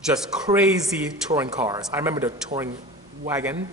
just crazy touring cars. I remember the touring wagon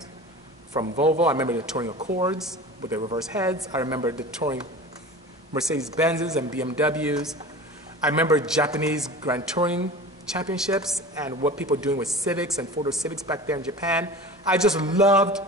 from Volvo. I remember the touring Accords with the reverse heads. I remember the touring Mercedes-Benzes and BMWs. I remember Japanese Grand Touring championships and what people are doing with civics and photo civics back there in Japan. I just loved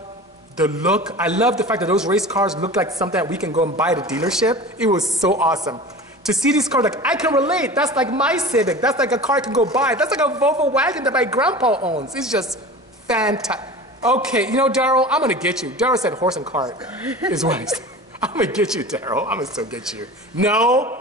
the look. I love the fact that those race cars look like something that we can go and buy at a dealership. It was so awesome. To see these cars, like, I can relate. That's like my Civic. That's like a car I can go buy. That's like a Volvo wagon that my grandpa owns. It's just fantastic. Okay, you know, Daryl, I'm going to get you. Daryl said horse and cart is what he said. I'm going to get you, Daryl. I'm going to still get you. No,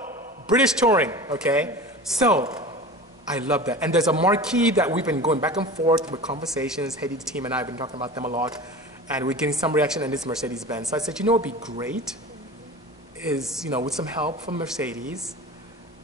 British touring, okay? So, I love that. And there's a marquee that we've been going back and forth with conversations. Haiti, the team, and I have been talking about them a lot. And we're getting some reaction in this Mercedes-Benz. So I said, you know what would be great is, you know, with some help from Mercedes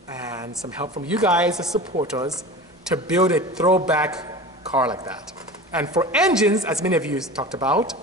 and some help from you guys as supporters to build a throwback car like that. And for engines, as many of you talked about,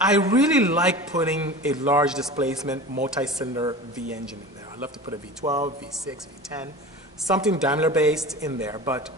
I really like putting a large displacement multi-cylinder V engine in there. I love to put a V12, V6, V10, something Daimler-based in there. But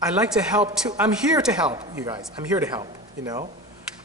I like to help too. I'm here to help, you guys. I'm here to help, you know.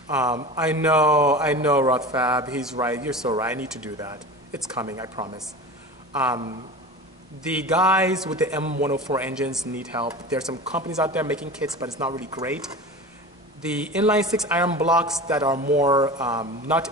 I know, Rothfab, he's right. You're so right. I need to do that. It's coming, I promise. The guys with the M104 engines need help. There's some companies out there making kits, but it's not really great. The inline 6 iron blocks that are more, not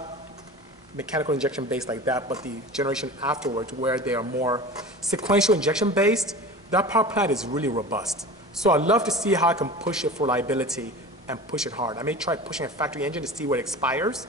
mechanical injection based like that, but the generation afterwards where they are more sequential injection based, that power plant is really robust. So I'd love to see how I can push it for reliability and push it hard. I may try pushing a factory engine to see where it expires,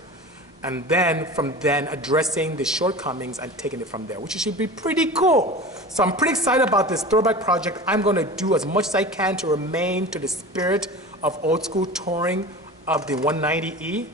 and then from then addressing the shortcomings and taking it from there, which should be pretty cool. So I'm pretty excited about this throwback project. I'm going to do as much as I can to remain to the spirit of old school touring of the 190E.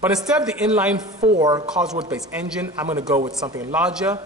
But instead of the inline 4 Cosworth-based engine, I'm going to go with something larger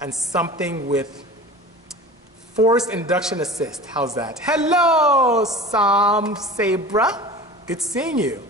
and something with forced induction assist. How's that? Hello, Sam Sabra. Good seeing you.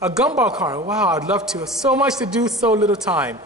A gumball car. Wow, I'd love to. So much to do, so little time.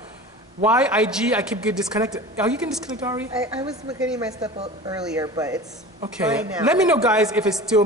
Why IG? I keep getting disconnected. Oh, you can disconnect, Ari? I was getting my stuff earlier, but it's okay. fine now. Let me know, guys, if it's still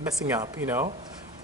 messing up, you know?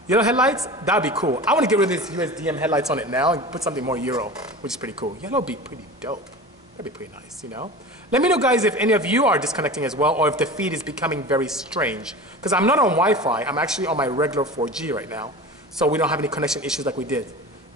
Yellow headlights? That'd be cool. I want to get rid of these USDM headlights on it now and put something more Euro, which is pretty cool. Yellow would be pretty dope. That'd be pretty nice, you know? Let me know, guys, if any of you are disconnecting as well or if the feed is becoming very strange. Because I'm not on Wi-Fi. I'm actually on my regular 4G right now. So we don't have any connection issues like we did.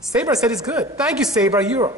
Saber said it's good. Thank you, Saber. You're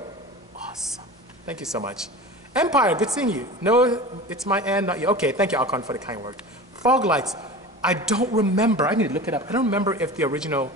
awesome. Thank you so much. Empire, good seeing you. No, it's my end, not you. Okay, thank you, Alcon, for the kind word. Fog lights. I don't remember. I need to look it up. I don't remember if the original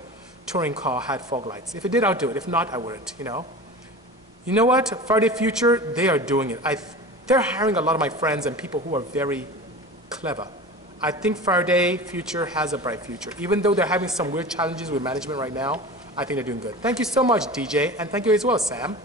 touring car had fog lights. If it did, I'll do it. If not, I wouldn't, you know? You know what? Friday Future, they are doing it. They're hiring a lot of my friends and people who are very clever. I think Faraday Future has a bright future. Even though they're having some weird challenges with management right now, I think they're doing good. Thank you so much, DJ, and thank you as well, Sam.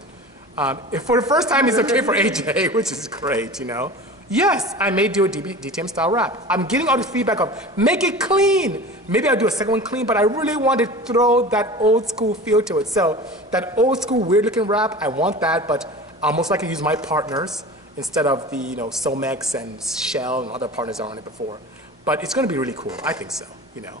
For the first time, it's okay for AJ, which is great, you know. Yes, I may do a DTM style rap. I'm getting all the feedback of, make it clean. Maybe I'll do a second one clean, but I really want to throw that old school feel to it. So that old school weird looking rap, I want that, but I'll most likely use my partners instead of the, you know, Somex and Shell and other partners that are on it before. But it's going to be really cool. I think so, you know.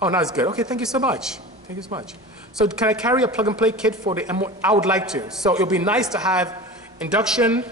Oh, now it's good. Okay, thank you so much. Thank you so much. So can I carry a plug-and-play kit for the M1? I would like to. So it would be nice to have induction,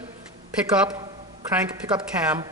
pickup, crank, pickup cam,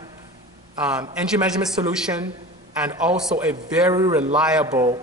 engine management solution, and also a very reliable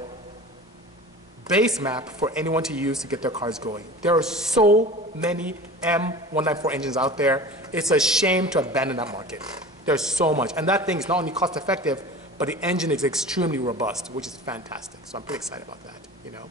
base map for anyone to use to get their cars going. There are so many M194 engines out there. It's a shame to abandon that market. There's so much. And that thing is not only cost effective, but the engine is extremely robust, which is fantastic. So I'm pretty excited about that, you know.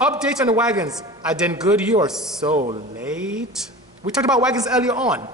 Updates on the wagons. I did good. You are so late. We talked about wagons earlier on.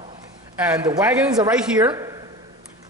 And the wagons are right here.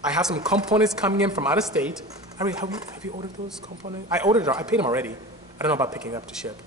I have some components coming in from out of state. I mean, have you ordered those components? I ordered them. I paid them already. I don't know about picking up to ship.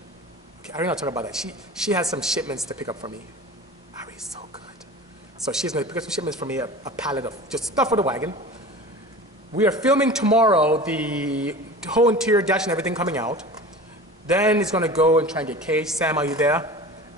Okay, I don't know talk about that. She has some shipments to pick up for me. Ari's so good. So she's going to pick up some shipments for me, a pallet of just stuff for the wagon. We are filming tomorrow the whole interior dash and everything coming out. Then it's going to go and try and get cage. Sam, are you there?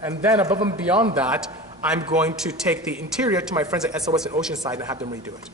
And then above and beyond that, I'm going to take the interior to my friends at SOS and Oceanside and have them redo it,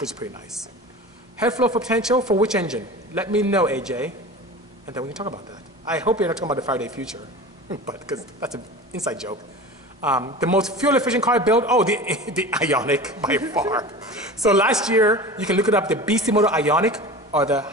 which is pretty nice. Headflow for potential for which engine? Let me know, AJ, and then we can talk about that. I hope you're not talking about the Faraday Future, but because that's an inside joke. The most fuel-efficient car I built, oh, the Ionic by far. So last year, you can look it up, the Bisimoto Ionic, or the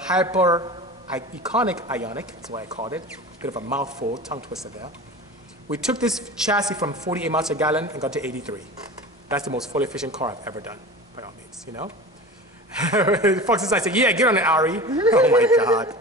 iconic Ionic, that's why I called it. Bit of a mouthful, tongue twister there. We took this chassis from 48 miles per gallon and got to 83. That's the most fuel efficient car I've ever done, by all means, you know? Fox I said, yeah, get on it, Ari. Oh my God.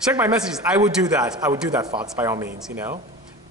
Check my messages. I would do that. I would do that, Fox, by all means, you know?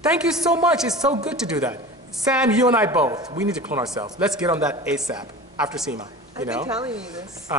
Thank you so much. It's so good to do that. Sam, you and I both, we need to clone ourselves. Let's get on that ASAP after SEMA, you know? I've been telling you this.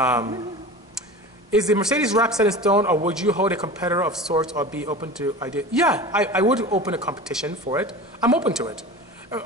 Is the Mercedes rap set in stone, or would you hold a competitor of sorts or be open to idea? Yeah, I would open a competition for it. I'm open to it.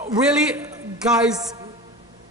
Really, guys,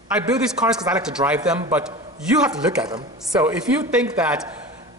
I build these cars because I like to drive them, but you have to look at them. So if you think that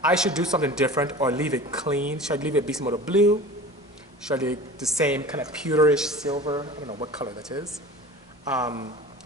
I should do something different or leave it clean, should I leave it Bisimoto blue? Should I leave it the same kind of pewterish silver? I don't know what color that is.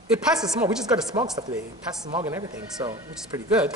It passes smog. We just got the smog stuff today. It passes smog and everything, so which is pretty good.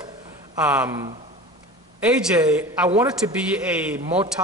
AJ, I want it to be a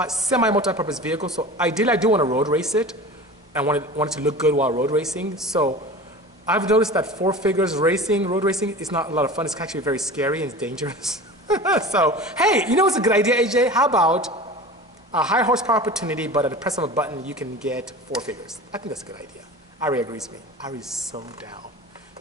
semi-multi-purpose vehicle, so ideally I do want to road race it and want it to look good while road racing. So I've noticed that four figures road racing is not a lot of fun. It's actually very scary and it's dangerous. So, hey, you know what's a good idea, AJ? How about a high horsepower opportunity, but at the press of a button, you can get four figures. I think that's a good idea. Ari agrees with me. Ari's so down.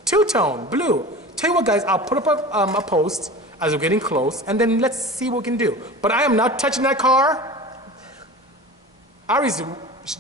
Two-tone, blue. Tell you what, guys, I'll put up a post as we're getting close, and then let's see what we can do. But I am not touching that car. Ari's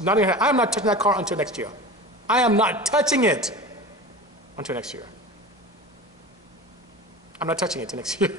nodding her head. I am not touching that car until next year. I am not touching it until next year. I'm not touching it until next year.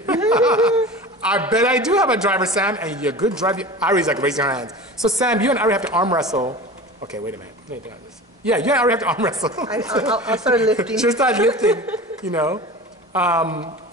I bet I do have a driver, Sam, and you're a good driver. Ari's like raising her hands. So Sam, you and Ari have to arm wrestle. Okay, wait a minute. Let me think about this. Yeah, you and Ari have to arm wrestle. I'll start lifting. She'll start lifting, you know.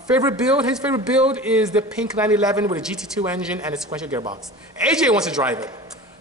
Favorite build? His favorite build is the pink 911 with a GT2 engine and a sequential gearbox. AJ wants to drive it.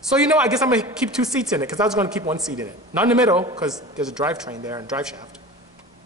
So, you know, I guess I'm going to keep two seats in it because I was going to keep one seat in it. Not in the middle because there's a drivetrain there and drive shaft.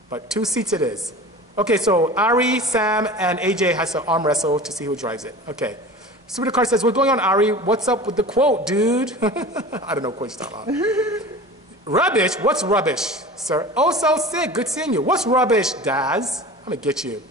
But two seats it is. Okay, so Ari, Sam, and AJ has to arm wrestle to see who drives it. Okay. Super Car says, what's going on, Ari? What's up with the quote, dude? I don't know what quote you're talking about. Rubbish? What's rubbish, sir? Oh, so sick. Good seeing you. What's rubbish, Daz? I'm going to get you.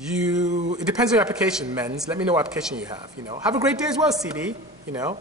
It depends on your application, men's. Let me know what application you have, you know. Have a great day as well, CD, you know.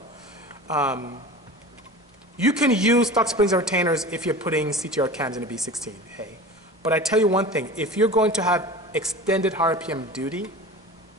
You can use stock springs and retainers if you're putting CTR cams in a B16, hey. But I tell you one thing, if you're going to have extended RPM duty,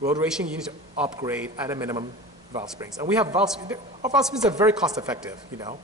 road racing, you need to upgrade at a minimum valve springs. And we have valve springs. Our valve springs are very cost effective, you know.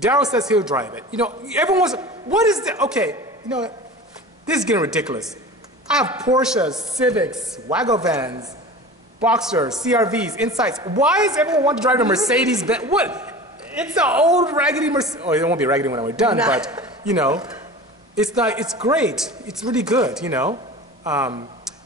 Daryl says he'll drive it. You know, everyone's, what is that? Okay, you know, this is getting ridiculous. I have Porsches, Civics, Wago vans, Boxers, CRVs, Insights. Why does everyone want to drive a Mercedes Benz? What? It's an old raggedy Mercedes. Oh, it won't be raggedy when we're done, but, you know, it's not, it's great. It's really good, you know.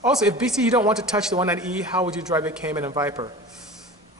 Also, if BC, you don't want to touch the 19E, how would you drive a Cayman and Viper?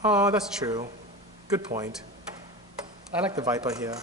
Oh, that's true. Good point. I like the Viper here.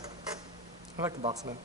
I like the Boxman.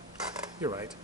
You're right.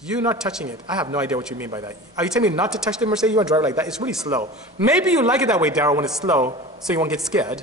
You not touching it. I have no idea what you mean by that. Are you telling me not to touch the Mercedes? You want to drive like that? It's really slow. Maybe you like it that way, Daryl, when it's slow, so you won't get scared.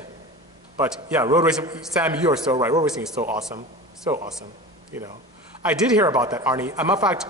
But yeah, road racing, Sam, you are so right. Road racing is so awesome. So awesome, you know. I did hear about that, Arnie. As a matter of fact,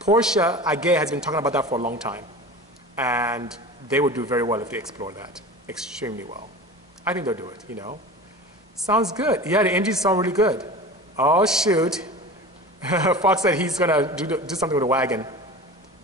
Porsche, Agay, has been talking about that for a long time. And they would do very well if they explore that. Extremely well. I think they'll do it, you know. Sounds good. Yeah, the engines sound really good. Oh, shoot. Fox said he's going to do something with the wagon.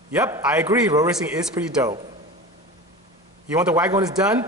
Yep, I agree. Road racing is pretty dope. You want the wagon when it's done?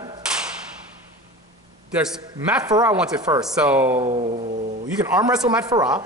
There's Matt Farah wants it first, so you can arm wrestle Matt Farah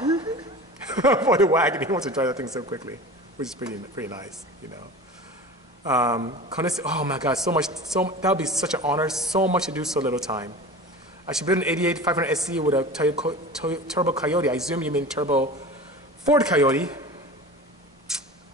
for the wagon. He wants to drive that thing so quickly, which is pretty nice, you know. Oh my God, that would be such an honor. So much to do, so little time. I should build an 88 500 SC with a turbo Coyote. I assume you mean turbo Ford Coyote.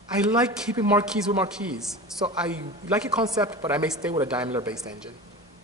I like keeping marquees with marquees. So I like your concept, but I may stay with a Daimler-based engine,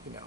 you know.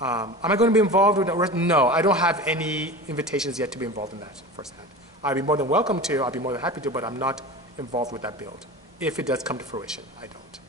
Am I going to be involved with that? No, I don't have any invitations yet to be involved in that firsthand. I'd be more than welcome to, I'd be more than happy to, but I'm not involved with that build. If it does come to fruition, I don't.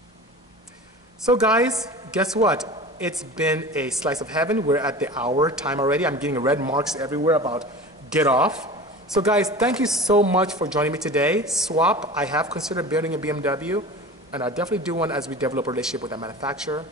So guys, guess what? It's been a slice of heaven. We're at the hour time already. I'm getting red marks everywhere about get off. So guys, thank you so much for joining me today. Swap, I have considered building a BMW, and I definitely do one as we develop a relationship with that manufacturer.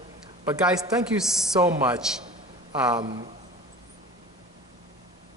But guys, thank you so much. Oh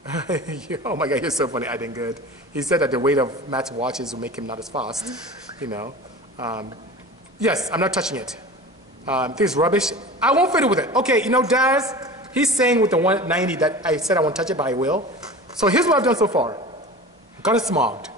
my God, you're so funny. I did good. He said that the weight of Matt's watches will make him not as fast, you know. Yes, I'm not touching it. This is rubbish. I won't fiddle with it. Okay, you know, Daz, he's saying with the 190 that I said I won't touch it, but I will. So here's what I've done so far. Got it smogged.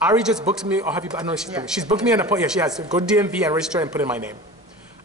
Ari just booked me, or have you, I don't know if she's booked me an appointment. Yeah, she has to go DMV and register and put in my name.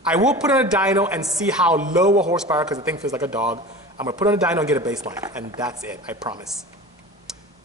I will put on a dyno and see how low a horsepower, because the thing feels like a dog. I'm gonna put on a dyno and get a baseline, and that's it, I promise.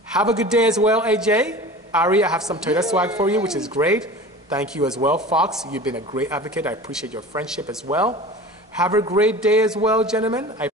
Have a good day as well, AJ. Ari, I have some Toyota swag for you, which is great. Thank you as well, Fox. You've been a great advocate. I appreciate your friendship as well. Have a great day as well, gentlemen.